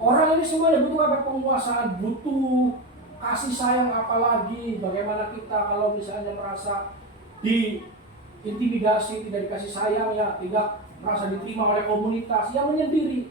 Orang ini semuanya butuh apa? Penguasaan, butuh kasih sayang, apalagi bagaimana kita kalau misalnya merasa diintimidasi, tidak dikasih sayang, ya tidak merasa diterima oleh komunitas, yang menyendiri.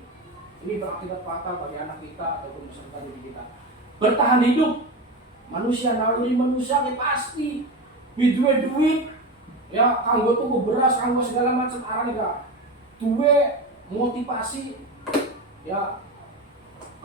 Ini berakibat fatal bagi anak kita ataupun peserta didik kita. Bertahan hidup, manusia naluri manusia pasti duit, ya kanggo tuku beras, kanggo segala macam arane duwe motivasi, ya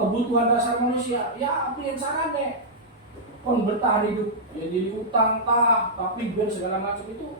kebutuhan dasar manusia, ya pilihan carane kon bertahan hidup, ya jadi utang tapi ben segala macam itu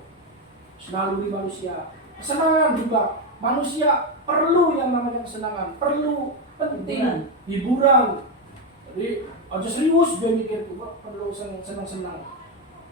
naluri manusia. Kesenangan juga, manusia perlu yang namanya kesenangan, perlu, penting, hiburan. Jadi aja serius dia mikir tuh, perlu senang-senang.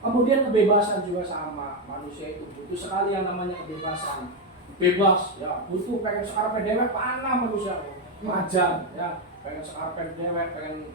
Kemudian kebebasan juga sama, manusia itu butuh sekali yang namanya kebebasan. Bebas, ya butuh, pengen sekarang dewek panah manusia, majan, ya pengen sekarang dewek, pengen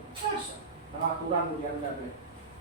pengaturan kemudian dari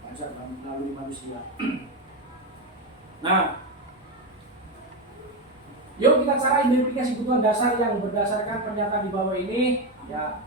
majan melalui manusia. Nah, yuk kita cara identifikasi kebutuhan dasar yang berdasarkan pernyataan di bawah ini. Ya,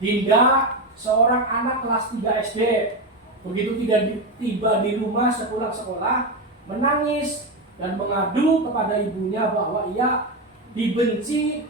Dinda, seorang anak kelas 3 SD, begitu tiba di rumah sepulang sekolah, menangis dan mengadu kepada ibunya bahwa ia dibenci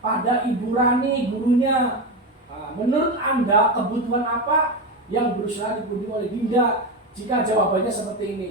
pada Ibu Rani, gurunya. Nah, menurut Anda, kebutuhan apa yang berusaha dipenuhi oleh Dinda jika jawabannya seperti ini?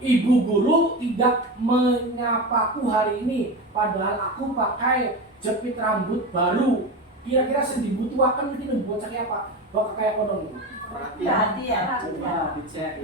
Ibu guru tidak menyapaku hari ini, padahal aku pakai jepit rambut baru. Kira-kira yang dibutuhkan itu bocah kayak apa? Bocah kayak kodong. Perhatian. Coba dicek.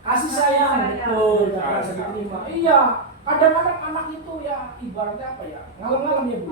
Kasih sayang, betul. Tidak merasa diterima. Iya. Kadang-kadang anak itu ya ibaratnya apa ya? Ngalem-ngalem ya Bu.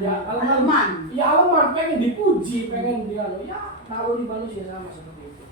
Ya, Aleman. Ya aleman, pengen dipuji, pengen dia ya naluri manusia sama seperti itu.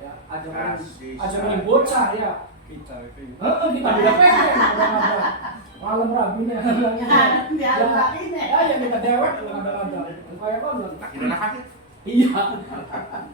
Ya, ajaran bocah ya. Kita Kita tidak pengen kadang-kadang. Malam rabinya ya yang kita dewek kadang-kadang. Kayak konon. Iya.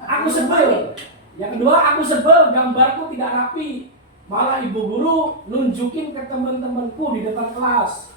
Aku sebel. Yang kedua, aku sebel gambarku tidak rapi. Malah ibu guru nunjukin ke teman-temanku di depan kelas.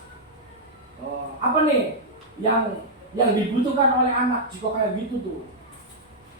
Apa nih yang dibutuhkan oleh anak jika kayak gitu tuh?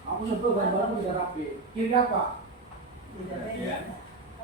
Aku sebel gambarku tidak rapi. Kira apa?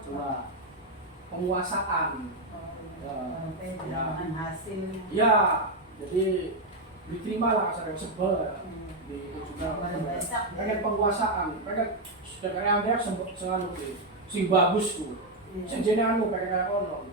Coba penguasaan. Hasil. Ya, jadi diterima lah kasar sebel. Itu juga pengen penguasaan, pengen sudah kayak ada selalu sing bagus tuh, sing jenengan pengen kayak konon.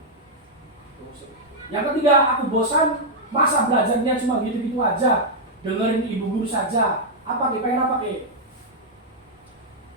Yang ketiga, aku bosan masa belajarnya cuma gitu-gitu aja, dengerin ibu guru saja. Apa pengen apa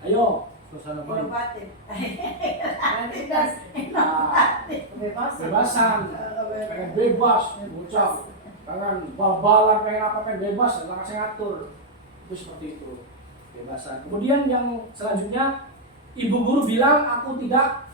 Ayo, suasana baru. Kebebasan, pengen bebas, bocah, pengen bal-balan, pengen apa, pengen bebas, nggak kasih ngatur. Itu seperti itu kebebasan. Kemudian yang selanjutnya, ibu guru bilang aku tidak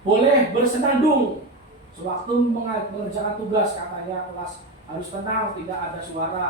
boleh bersenandung sewaktu mengerjakan tugas, katanya kelas harus tenang, tidak ada suara,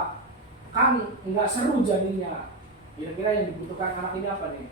kan nggak seru jadinya. Kira-kira yang dibutuhkan anak ini apa nih?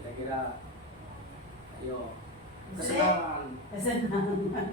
Kira-kira, ayo, kesenangan,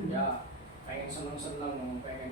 ya, pengen seneng-seneng, pengen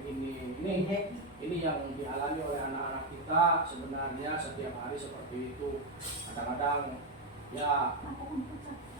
ini yang dialami oleh anak-anak kita sebenarnya setiap hari seperti itu. Kadang-kadang ya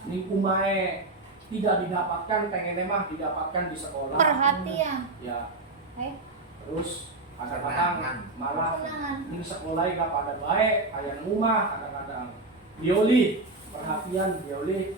ini umai tidak didapatkan, pengen mah didapatkan di sekolah. Perhatian. Ya. Terus Senangan. kadang-kadang malah Senangan. ini sekolah gak pada baik, kayak rumah kadang-kadang. Bioli, perhatian bioli,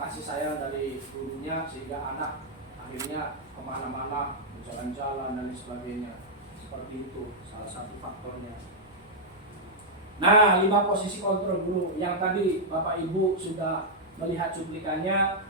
kasih sayang dari gurunya sehingga anak akhirnya kemana-mana, jalan-jalan dan lain sebagainya. Seperti itu salah satu faktornya. Nah, 5 posisi kontrol guru yang tadi Bapak Ibu sudah melihat cuplikannya.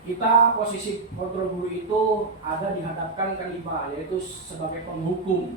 Kita posisi kontrol guru itu ada dihadapkan ke 5, yaitu sebagai penghukum.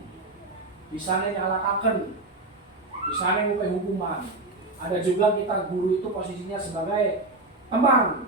Di sana nyalakaken, di sana ngupai hukuman. Ada juga kita guru itu posisinya sebagai teman.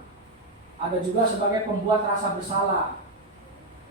Ada juga sebagai pembuat rasa bersalah.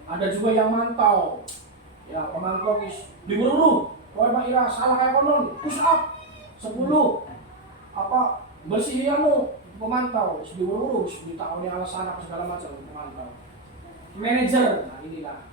Ada juga yang mantau. Ya, pemantau diurut. Kalau Pak Ira salah kayak konon, push up 10. Apa bersihianmu pemantau, diurus, ditakoni alasan apa segala macam pemantau. Manajer, nah inilah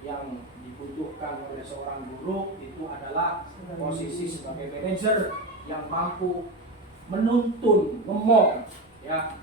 yang dibutuhkan oleh seorang guru, itu adalah posisi sebagai manajer yang mampu menuntun, ngomong ya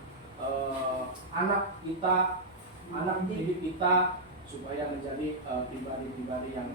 anak kita, anak didik kita supaya menjadi pribadi-pribadi yang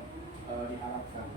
diharapkan.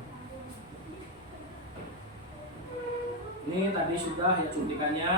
Ini tadi sudah ya cuplikannya.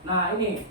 Nah ini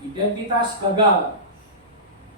identitas gagal,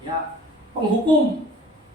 ya penghukum,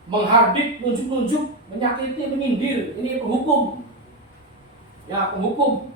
menghardik, nunjuk-nunjuk, menyakiti, menyindir, ini penghukum, ya penghukum,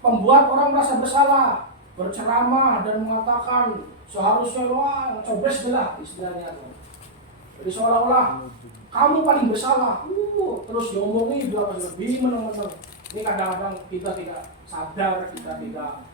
pembuat orang merasa bersalah, berceramah dan mengatakan seharusnya wah cobres lah istilahnya. Jadi seolah-olah kamu paling bersalah, terus diomongi berapa lebih menang-menang. Ini kadang-kadang kita tidak sadar, kita tidak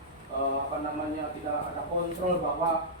tidak ada kontrol bahwa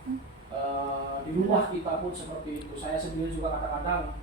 di rumah kita pun seperti itu. Saya sendiri juga kadang-kadang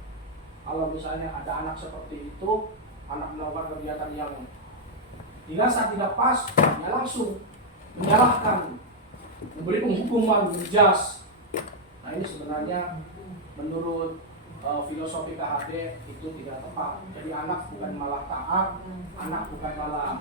kalau misalnya ada anak seperti itu, anak melakukan kegiatan yang dirasa tidak pas, ya langsung menyalahkan, memberi penghukuman, menjas. Nah ini sebenarnya menurut filosofi KHD itu tidak tepat. Jadi anak bukan malah taat, anak bukan malah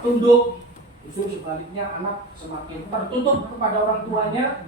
tunduk. Justru sebaliknya anak semakin tertutup kepada orang tuanya,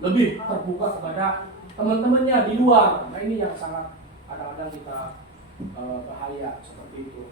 lebih terbuka kepada teman-temannya di luar. Nah ini yang sangat kadang-kadang kita bahaya seperti itu.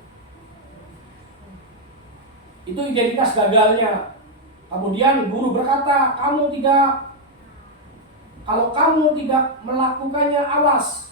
Itu identitas gagalnya. Kemudian guru berkata, kalau kamu tidak melakukannya, awas.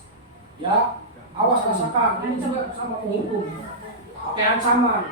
Ya, awas rasakan. Ini juga sama penghukum. Pakai ancaman.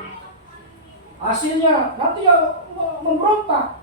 Hasilnya nanti ya memberontak.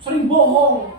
Sering bohong.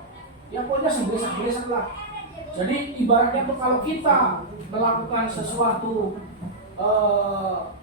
Ya pokoknya sebesak-besak lah. Jadi ibaratnya tuh kalau kita melakukan sesuatu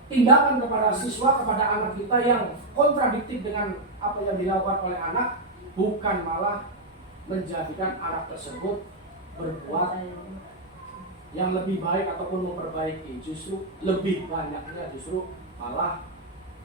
tindakan kepada siswa, kepada anak kita yang kontradiktif dengan apa yang dilakukan oleh anak, bukan malah menjadikan anak tersebut berbuat yang lebih baik ataupun memperbaiki, justru lebih banyaknya justru malah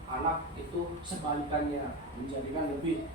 anak itu sebalikannya menjadikan lebih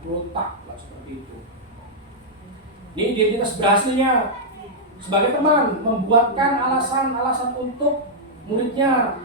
berontak lah seperti itu. Ini identitas berhasilnya sebagai teman, membuatkan alasan-alasan untuk muridnya.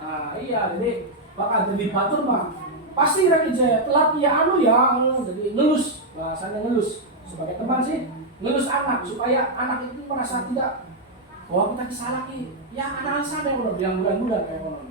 Nah iya, jadi bakal jadi batur mah pasti kerja telat ya jadi ngelus, bahasanya ngelus sebagai teman sih, ngelus anak supaya anak itu merasa tidak bahwa kita kesalah ya ada alasan yang udah bilang bulan-bulan kayak orang.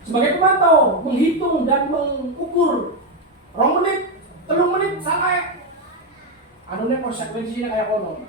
Sebagai pemantau, menghitung dan mengukur 2 menit, 3 menit sampai anunya konsekuensinya kayak konon.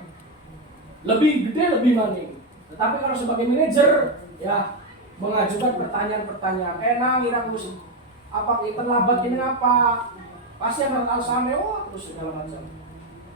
Lebih gede lebih maning. Tetapi kalau sebagai manajer ya mengajukan pertanyaan-pertanyaan, nang irang apa kita terlambat ini apa? Pasti akan alasannya, terus segala macam.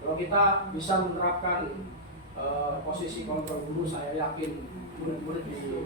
Kalau kita bisa menerapkan posisi kontrol guru, saya yakin murid-murid di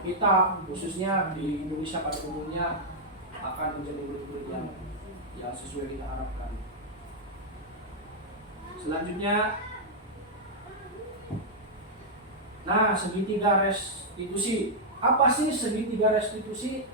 kita khususnya di Indonesia pada umumnya akan menjadi murid-murid yang sesuai kita harapkan. Selanjutnya, nah, segitiga restitusi. Apa sih segitiga restitusi?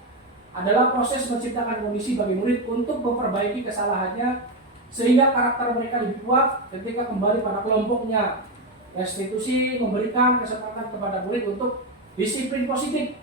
Adalah proses menciptakan kondisi bagi murid untuk memperbaiki kesalahannya sehingga karakter mereka lebih kuat ketika kembali pada kelompoknya. Restitusi memberikan kesempatan kepada murid untuk disiplin positif,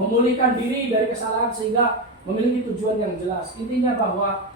memulihkan diri dari kesalahan sehingga memiliki tujuan yang jelas. Intinya bahwa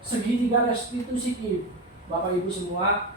segitiga restitusi, Bapak Ibu semua,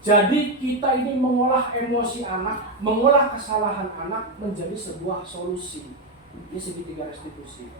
jadi kita ini mengolah emosi anak, mengolah kesalahan anak menjadi sebuah solusi. Ini segitiga restitusi.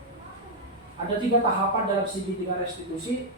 Ada 3 tahapan dalam segitiga restitusi,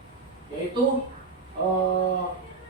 yaitu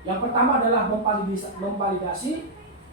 yang pertama adalah memvalidasi,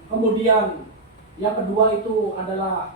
kemudian yang kedua itu adalah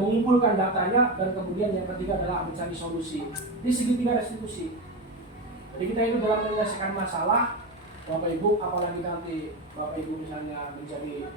mengumpulkan datanya, dan kemudian yang ketiga adalah mencari solusi. Ini segitiga restitusi. Jadi kita itu dalam menyelesaikan masalah, Bapak Ibu, apalagi nanti Bapak Ibu misalnya menjadi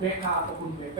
BK ataupun BP,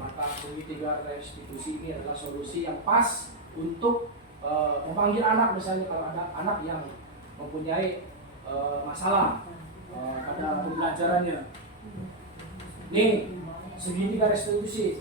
maka segitiga restitusi ini adalah solusi yang pas untuk memanggil anak, misalnya kalau ada anak yang mempunyai masalah pada pembelajarannya. Nih, segitiga restitusi.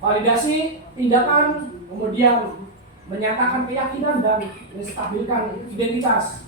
Validasi tindakan, kemudian menyatakan keyakinan dan menstabilkan identitas.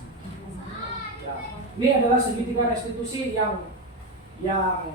Ya, ini adalah segitiga restitusi yang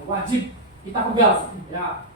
wajib kita pegang. Ya.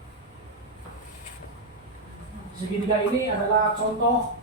Segitiga ini adalah contoh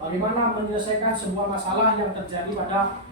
bagaimana menyelesaikan sebuah masalah yang terjadi pada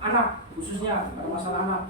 anak, khususnya pada masalah anak.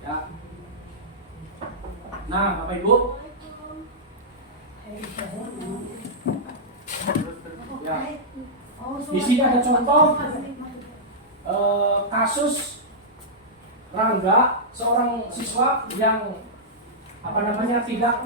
Ya. Nah, Bapak Ibu, ya, di sini ada contoh kasus Rangga, seorang siswa yang tidak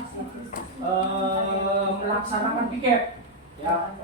melaksanakan piket. Ya,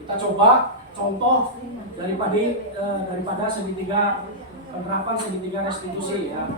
kita coba contoh daripada segitiga penerapan segitiga restitusi, ya.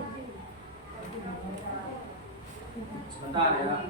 Sebentar ya.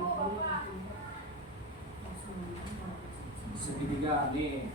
Segitiga nih.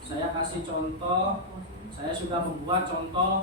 Saya kasih contoh. Saya sudah membuat contoh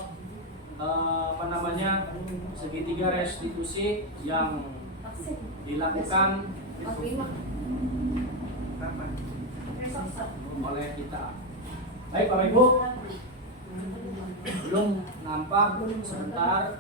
segitiga restitusi yang dilakukan oleh kita. Baik Bapak Ibu, belum nampak, sebentar.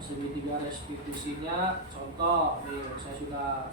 Segitiga restitusinya, contoh nih, saya sudah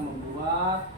membuat.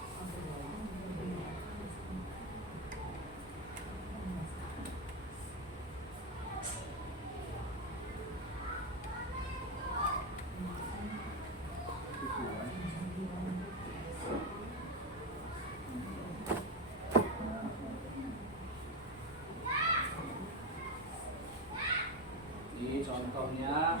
Ini contohnya,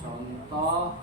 contoh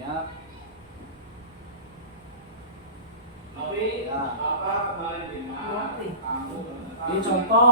ya. Ini contoh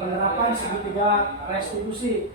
penerapan segitiga restitusi.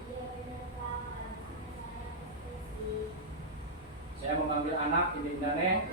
mengambil anak ini Dane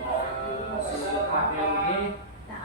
si Fadil ini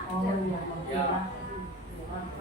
Oh iya. ya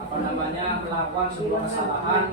apa namanya melakukan sebuah kesalahan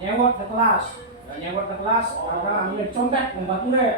nyewot ke kelas ya, nyewot ke kelas karena ambil contek membantu deh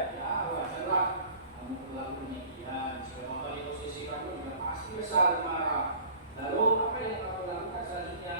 lalu apa yang kamu lakukan selanjutnya?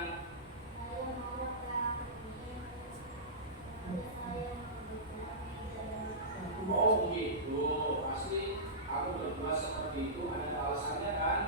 Oh gitu, pasti aku berdua seperti itu ada alasannya kan?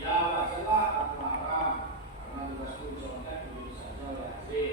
Ya wajarlah aku marah karena tugasku contek begitu saja oleh Azri.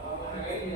Kalau mereka ini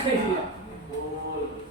Iya, betul.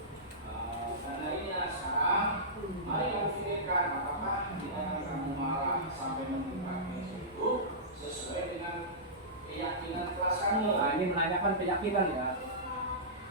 Karena ini sekarang mari kamu pikirkan apakah tindakan kamu marah sampai menimbulkan itu sesuai dengan keyakinan kelas kamu. Nah ini menanyakan keyakinan ya,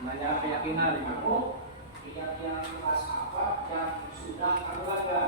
menanyakan keyakinan di kamu. Keyakinan kelas apa yang sudah kamu jaga?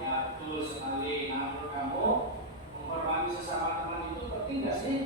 Ya betul sekali. Namun kamu memahami sesama teman itu penting nggak sih?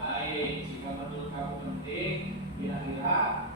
Baik, jika menurut kamu penting, kira-kira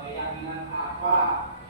keyakinan apa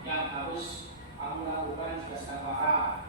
yang harus kamu lakukan jika sedang marah?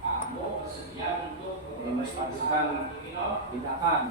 Kamu bersedia untuk memperbaiki tindakan.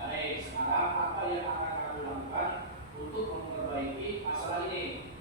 Baik, sekarang apa yang akan kamu lakukan untuk memperbaiki masalah ini?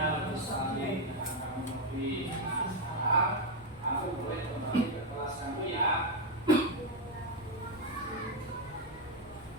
Ya, misalnya dengan kamu lebih sekarang, kamu boleh kembali ke kelas kamu ya.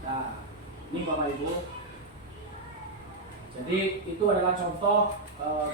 Nah, ini Bapak Ibu. Jadi itu adalah contoh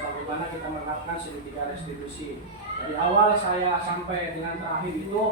bagaimana kita menerapkan segitiga restitusi. Dari awal saya sampai dengan terakhir itu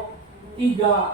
tiga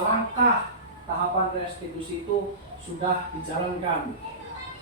langkah tahapan restitusi itu sudah dijalankan.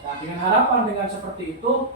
Nah, dengan harapan dengan seperti itu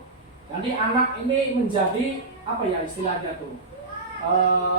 nanti anak ini menjadi apa ya istilahnya tuh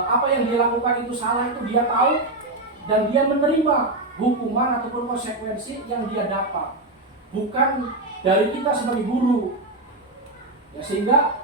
apa yang dia lakukan itu salah itu dia tahu dan dia menerima hukuman ataupun konsekuensi yang dia dapat, bukan dari kita sebagai guru ya, sehingga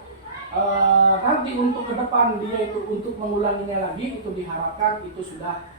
nanti untuk ke depan dia itu untuk mengulanginya lagi itu diharapkan itu sudah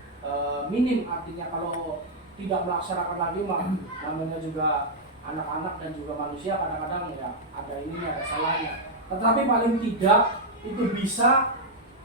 minim, artinya kalau tidak melaksanakan lagi namanya juga anak-anak dan juga manusia kadang-kadang ya ada ini ada salahnya, tetapi paling tidak itu bisa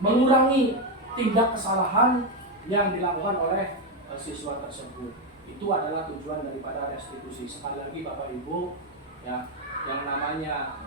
mengurangi tindak kesalahan yang dilakukan oleh siswa tersebut. Itu adalah tujuan daripada restitusi. Sekali lagi Bapak Ibu ya, yang namanya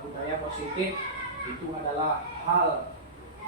budaya positif itu adalah hal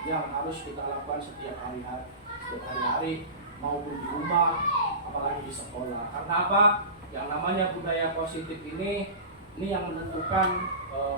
yang harus kita lakukan setiap hari-hari maupun di rumah apalagi di sekolah. Karena apa? Yang namanya budaya positif ini yang menentukan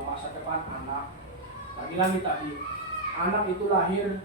masa depan anak. Lagi-lagi tadi, anak itu lahir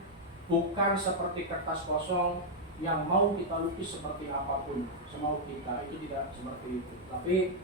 bukan seperti kertas kosong yang mau kita lukis seperti apapun semau kita, itu tidak seperti itu. Tapi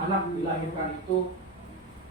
anak dilahirkan itu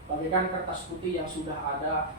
bagaikan kertas putih yang sudah ada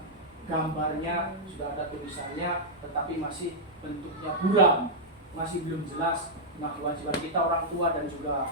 gambarnya, sudah ada tulisannya, tetapi masih bentuknya buram, masih belum jelas. Nah, kewajiban kita orang tua dan juga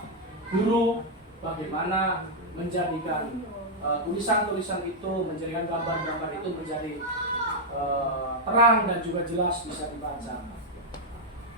guru bagaimana menjadikan tulisan-tulisan itu, menjadikan gambar-gambar itu menjadi terang dan juga jelas bisa dibaca.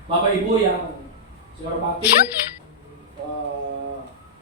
Bapak Ibu yang saya hormati,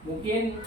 mungkin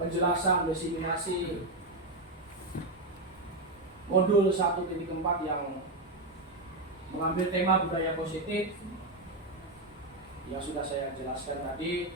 penjelasan diseminasi modul 1.4 yang mengambil tema budaya positif yang sudah saya jelaskan tadi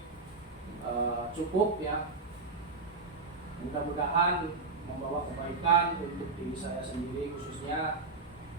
cukup ya. Mudah-mudahan membawa kebaikan untuk diri saya sendiri khususnya,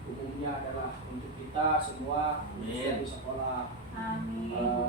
umumnya adalah untuk kita semua khususnya di sekolah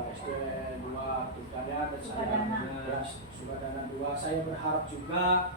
SD 2 Tukadana dan saya Sukadana 2. Saya berharap juga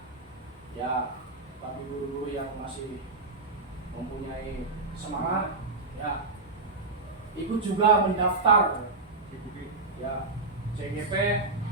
ya bagi guru-guru yang masih mempunyai semangat ya ikut juga mendaftar ya CGP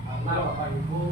karena Bapak Ibu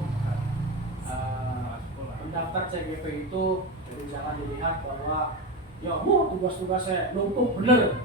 mendaftar CGP itu dari jangan dilihat bahwa ya tugas-tugasnya numpuk bener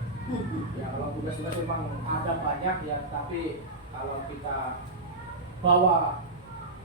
ya. Kalau tugas-tugas memang ada banyak ya, tapi kalau kita bawa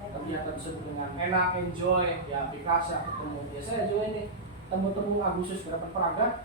kegiatan tersebut dengan enak, enjoy ya, Pikas ya ketemu biasanya enjoy ini temu-temu Agustus Gerakan Peragat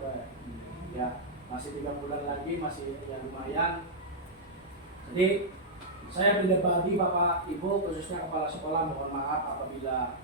ya, masih 3 bulan lagi, masih ya lumayan. Jadi saya pribadi Bapak Ibu khususnya kepala sekolah mohon maaf apabila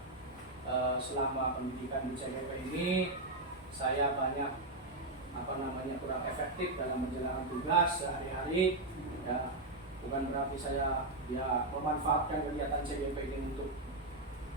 selama pendidikan di CGP ini saya banyak kurang efektif dalam menjalankan tugas sehari-hari ya. Bukan berarti saya ya memanfaatkan kegiatan CGP ini untuk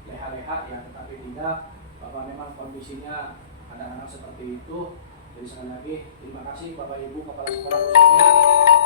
leha-leha ya, tetapi tidak, bahwa memang kondisinya anak-anak seperti itu. Jadi sekali lagi terima kasih Bapak Ibu kepala sekolah khususnya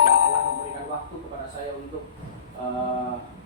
yang telah memberikan waktu kepada saya untuk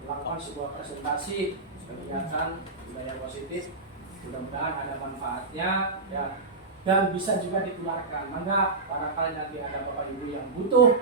melakukan sebuah presentasi kegiatan budaya positif. Mudah-mudahan ada manfaatnya ya, dan bisa juga ditularkan. Maka barangkali nanti ada Bapak Ibu yang butuh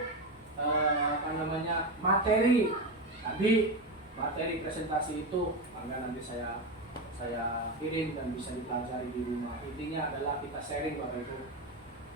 materi presentasi itu, maka nanti saya kirim dan bisa dipelajari di rumah. Intinya adalah kita sharing Bapak Ibu.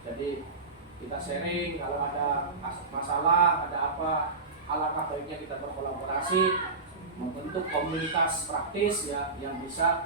Jadi kita sharing, kalau ada masalah, ada apa, alangkah baiknya kita berkolaborasi membentuk komunitas praktis ya yang bisa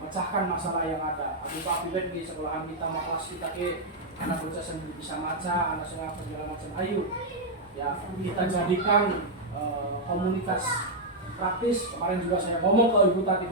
memecahkan masalah yang ada. Aku di sekolahan kita, kelas kita anak bocah sendiri bisa maca, anak segala macam ayo ya kita jadikan komunitas praktis. Kemarin juga saya ngomong ke Ibu Tati,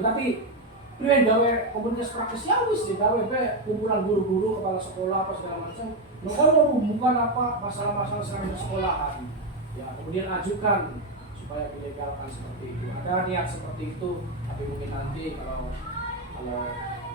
priwen gawe komunitas praktis ya wis gawe kumpulan guru-guru, kepala sekolah apa segala macam. Kalau bukan apa masalah-masalah sekarang di sekolahan ya, kemudian ajukan supaya dilegalkan seperti itu. Ada niat seperti itu, tapi mungkin nanti kalau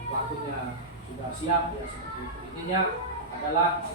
waktunya sudah siap ya seperti itu. Intinya adalah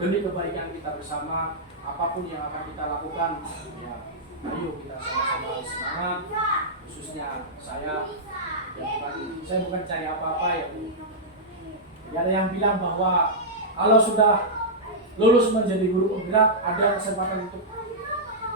demi kebaikan kita bersama, apapun yang akan kita lakukan ya, ayo kita sama-sama semangat. Khususnya saya bukan cari apa-apa ya. Ada yang bilang bahwa kalau sudah lulus menjadi guru penggerak ada kesempatan untuk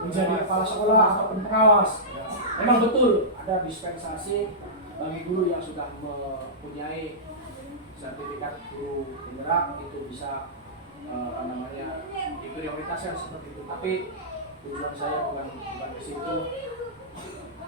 menjadi kepala sekolah atau pengawas. Memang betul ada dispensasi bagi guru yang sudah mempunyai sertifikat guru penggerak, itu bisa diprioritaskan seperti itu. Tapi tujuan saya bukan ke situ.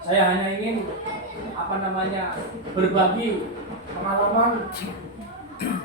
Saya hanya ingin berbagi pengalaman,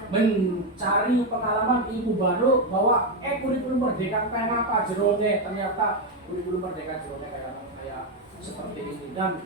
mencari pengalaman ilmu baru bahwa kurikulum merdeka kayak apa jerone, ternyata kurikulum merdeka jerone kayak seperti ini. Dan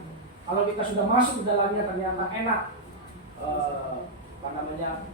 kalau kita sudah masuk ke dalamnya ternyata enak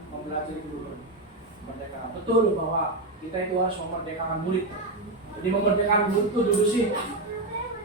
mempelajari kurikulum merdeka. Betul bahwa kita itu harus memerdekakan murid. Jadi memerdekakan murid itu dulu sih,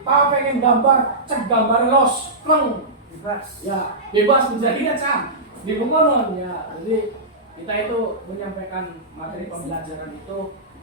kalau pengen gambar, cek gambar los, pleng, bebas. Ya, bebas menjadinya cam. Di pengonon ya. Jadi kita itu menyampaikan materi pembelajaran itu,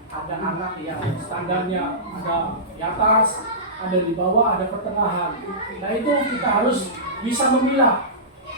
ada anak yang standarnya ada di atas, ada di bawah, ada pertengahan. Nah itu kita harus bisa memilah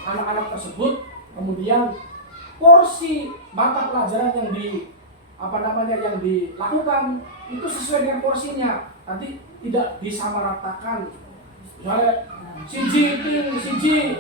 anak-anak tersebut. Kemudian porsi mata pelajaran yang dilakukan itu sesuai dengan porsinya. Nanti tidak disamaratakan. Misalnya siji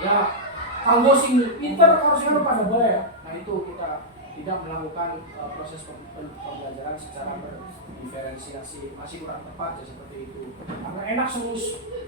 ya kalau sing pinter harus pada bayar. Nah itu kita tidak melakukan proses pembelajaran secara berdiferensiasi, masih kurang tepat ya seperti itu. Karena enak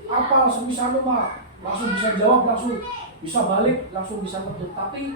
langsung bisa lupa, langsung bisa jawab, langsung bisa balik, langsung bisa betul. Tapi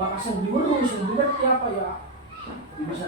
bakal diurus, ngerti apa ya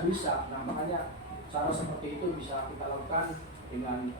bisa. Nah makanya cara seperti itu bisa kita lakukan dengan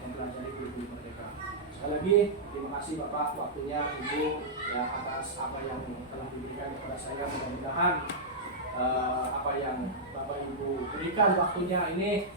mempelajari kurikulum merdeka. Sekali lagi terima kasih Bapak waktunya Ibu ya atas apa yang telah diberikan kepada saya. Mudah-mudahan apa yang Bapak Ibu berikan waktunya ini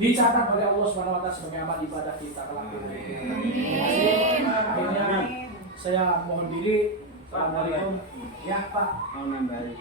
dicatat oleh Allah Subhanahu wa taala sebagai amal ibadah kita kelak. Terima kasih. Akhirnya saya mohon diri. Assalamualaikum. Ya Pak. Baik.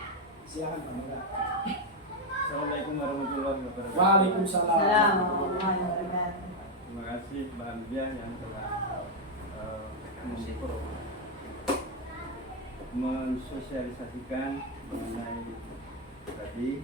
Silakan Pak. Assalamualaikum warahmatullahi wabarakatuh. Waalaikumsalam. Terima kasih Mbak Ambia yang telah mensosialisasikan mengenai tadi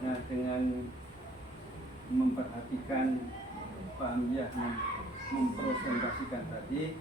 Nah, dengan memperhatikan Pak Amjah mempresentasikan tadi,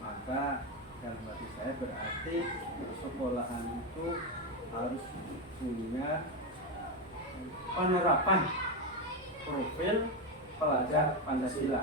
maka dalam hati saya berarti sekolahan itu harus punya penerapan profil pelajar Pancasila.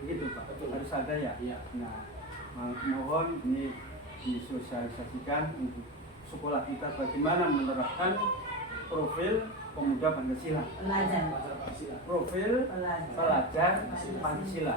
Begitu Pak, harus ada ya. Iya. Nah, mohon ini disosialisasikan untuk sekolah kita bagaimana menerapkan profil pemuda Pancasila, Pelajar. profil pelajar Pancasila,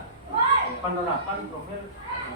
penerapan profil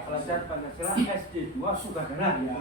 pelajar Pancasila SD 2 Sukadana. Ya.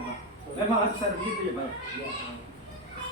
Memang harus begitu ya Pak. Ya.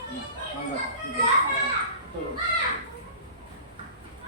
Nah, mangga Pak. Betul.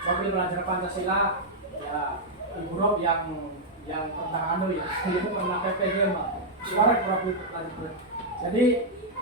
Profil pelajar Pancasila ya Ibu Rob yang pernah ya, yang pernah PPG Mbak. Suara profil pelajar. Jadi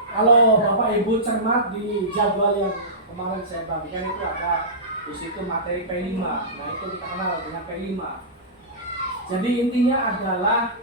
kalau Bapak Ibu cermat di jadwal yang kemarin saya bagikan itu ada di situ materi P5. Nah itu kita kenal dengan P5. Jadi intinya adalah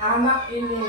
anak ini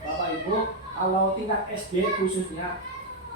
Bapak Ibu kalau tingkat SD khususnya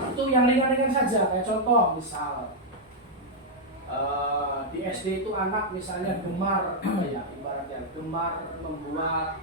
itu yang ringan-ringan saja, kayak contoh misal di SD itu anak misalnya gemar apa ya ibaratnya gemar membuat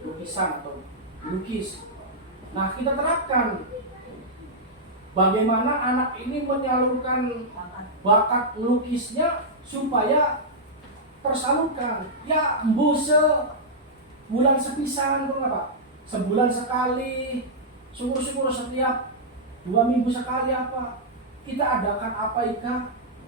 lukisan atau lukis. Nah kita terapkan bagaimana anak ini menyalurkan bakat lukisnya supaya tersalurkan. Ya bulan sepisan apa? Sebulan sekali, syukur-syukur setiap 2 minggu sekali apa kita adakan apa ika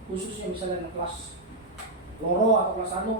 khususnya misalnya kelas loro atau kelas anu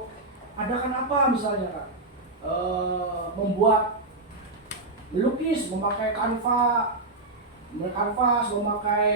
adakan apa misalnya kan membuat melukis memakai kanvas, memakai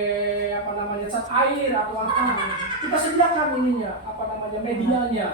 apa namanya cat air atau apa kita sediakan ininya apa namanya medianya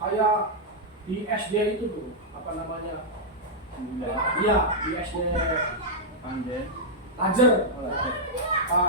kayak di SD itu tuh apa namanya iya di SD Panjen. Lajer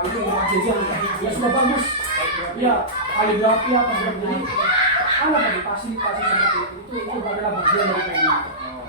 itu jajan ya sudah bagus ya kaligrafi apa jadi apa tadi fasilitasi seperti itu adalah bagian dari ini.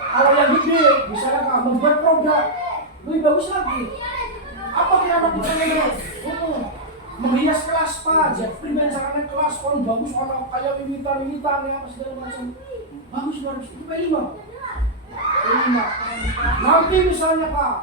Kalau yang gede misalnya kan membuat produk lebih bagus lagi apa kita lakukan menghias kelas Pak Jeffrey misalnya kelas orang bagus orang kayak limitan ya apa segala macam bagus itu P5 nanti misalnya Pak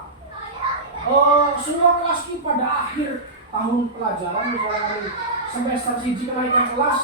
semua kelas ini pada akhir tahun pelajaran misalnya semester 1 kenaikan kelas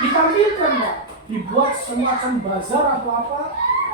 ditampilkan ya dibuat semacam bazar atau apa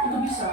itu bisa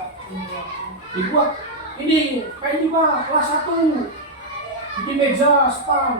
dibuat ini P5 kelas 1 di meja stand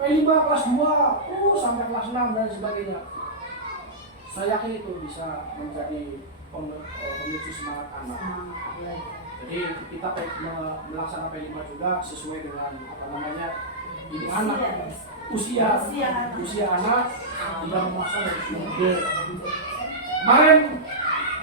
P5 kelas 2 sampai kelas 6 dan sebagainya. Saya yakin itu bisa menjadi pemicu semangat anak. Jadi kita melaksanakan P5 juga sesuai dengan apa namanya ini anak usia anak tidak memaksa dari muda. Kemarin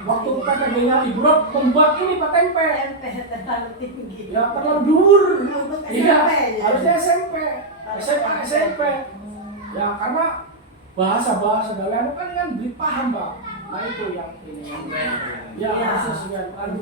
waktu PTG-nya Ibu Rob membuat ini Pak tempe terlalu tinggi. ya terlalu dur. Iya, ya? harusnya SMP. Ya karena bahasa gawean kan beli paham Pak. Nah itu yang ini. Ya harus sesuai dengan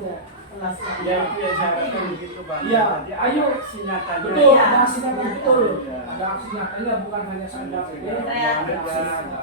Ya itu ya saya harapkan begitu Pak. Iya, Jadi ayo aksi nyatanya. betul, Iya. ada aksi nyata betul. Iya. Ada aksi nyatanya bukan hanya sekedar ini. Iya. Ada aksi nyata.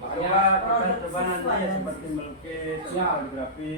Makanya Makanya kita coba nanti ya seperti melukis, Ya. kaligrafi.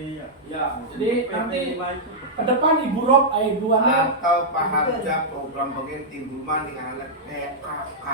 ya, jadi nanti PP5 itu ke depan Ibu Rob, Ibu Ana atau paham aja program bagian timbulan dengan anak PKK.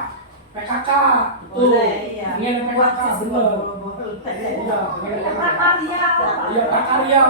PKK, betul. Boleh, iya. Dengan PKK bener. Iya, dengan PKK. Iya, prakarya.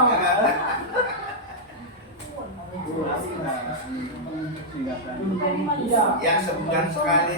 Iya. Yang sebulan sekali.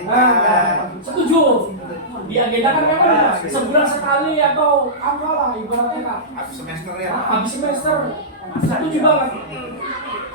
Setuju. Diagendakan memang sebulan sekali atau apalah ibaratnya kan. Habis semester ya. Habis semester. Setuju banget.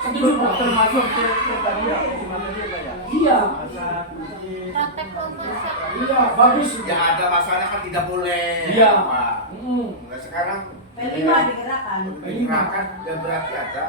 Setuju banget. termasuk ke tadi ya, ke materi apa ya? Iya. Masak, lukis. Praktek konsep. Iya, bagus. Ya ada masalahnya kan tidak boleh. Iya. Pak. Nah, sekarang P5 digerakkan. digerakkan dan berarti ada.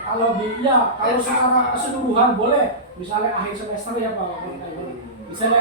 Kalau secara keseluruhan boleh. Misalnya akhir semester ya Pak. Misalnya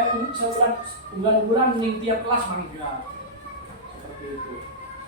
bulan-bulan ning tiap kelas mangga. Seperti itu.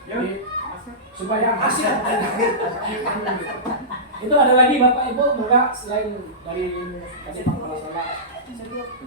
Ya, Jadi supaya hasil Itu ada lagi Bapak Ibu enggak selain dari tadi masalah.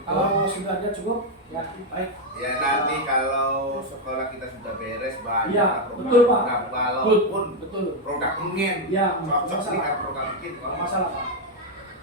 Kalau sudah ada cukup ya baik. Ya nanti kalau sekolah kita sudah beres banyak Iya, betul, Pak. walaupun Betul. produk ingin Ya, cocok masalah. dengan produk bikin. Kalau masalah Pak.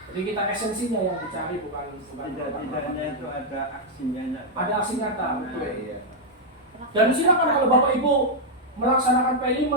Jadi kita esensinya yang dicari bukan Tidak-tidaknya itu ada aksinya. ada aksi nyata. Betul. Iya. Dan silakan kalau Bapak Ibu melaksanakan P5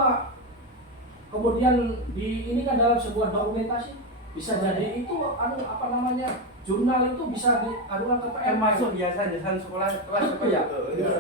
kemudian di ini kan dalam sebuah dokumentasi bisa jadi itu apa namanya jurnal itu bisa diadukan ke PM Termasuk biasanya di sekolah kelas apa ya? Iya.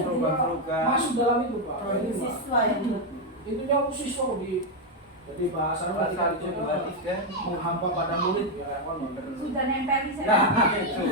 Program-program. masuk dalam itu Pak. Produk siswa yang Itu yang siswa jadi bahasa Bahasa itu gratis kan? menghampa pada murid ya kan Sudah nempel di Nah, sana. itu.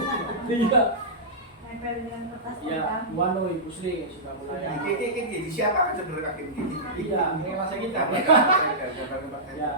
iya Nempel dengan kertas ya koran. Wano Ibu Sri sudah mulai Ini siapa kan saudara kaki ini? iya ini masa kita ya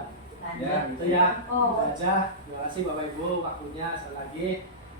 Ya, itu ya Oh. itu aja terima kasih Bapak Ibu waktunya sekali lagi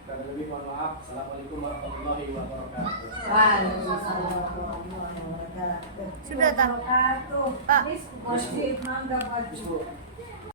dan lebih mohon maaf. Assalamualaikum warahmatullahi wabarakatuh. Waalaikumsalam warahmatullahi wabarakatuh. Sudah, Tak? Wabarakatuh. Tak. Wajib manggap wajib. Bis, Bu.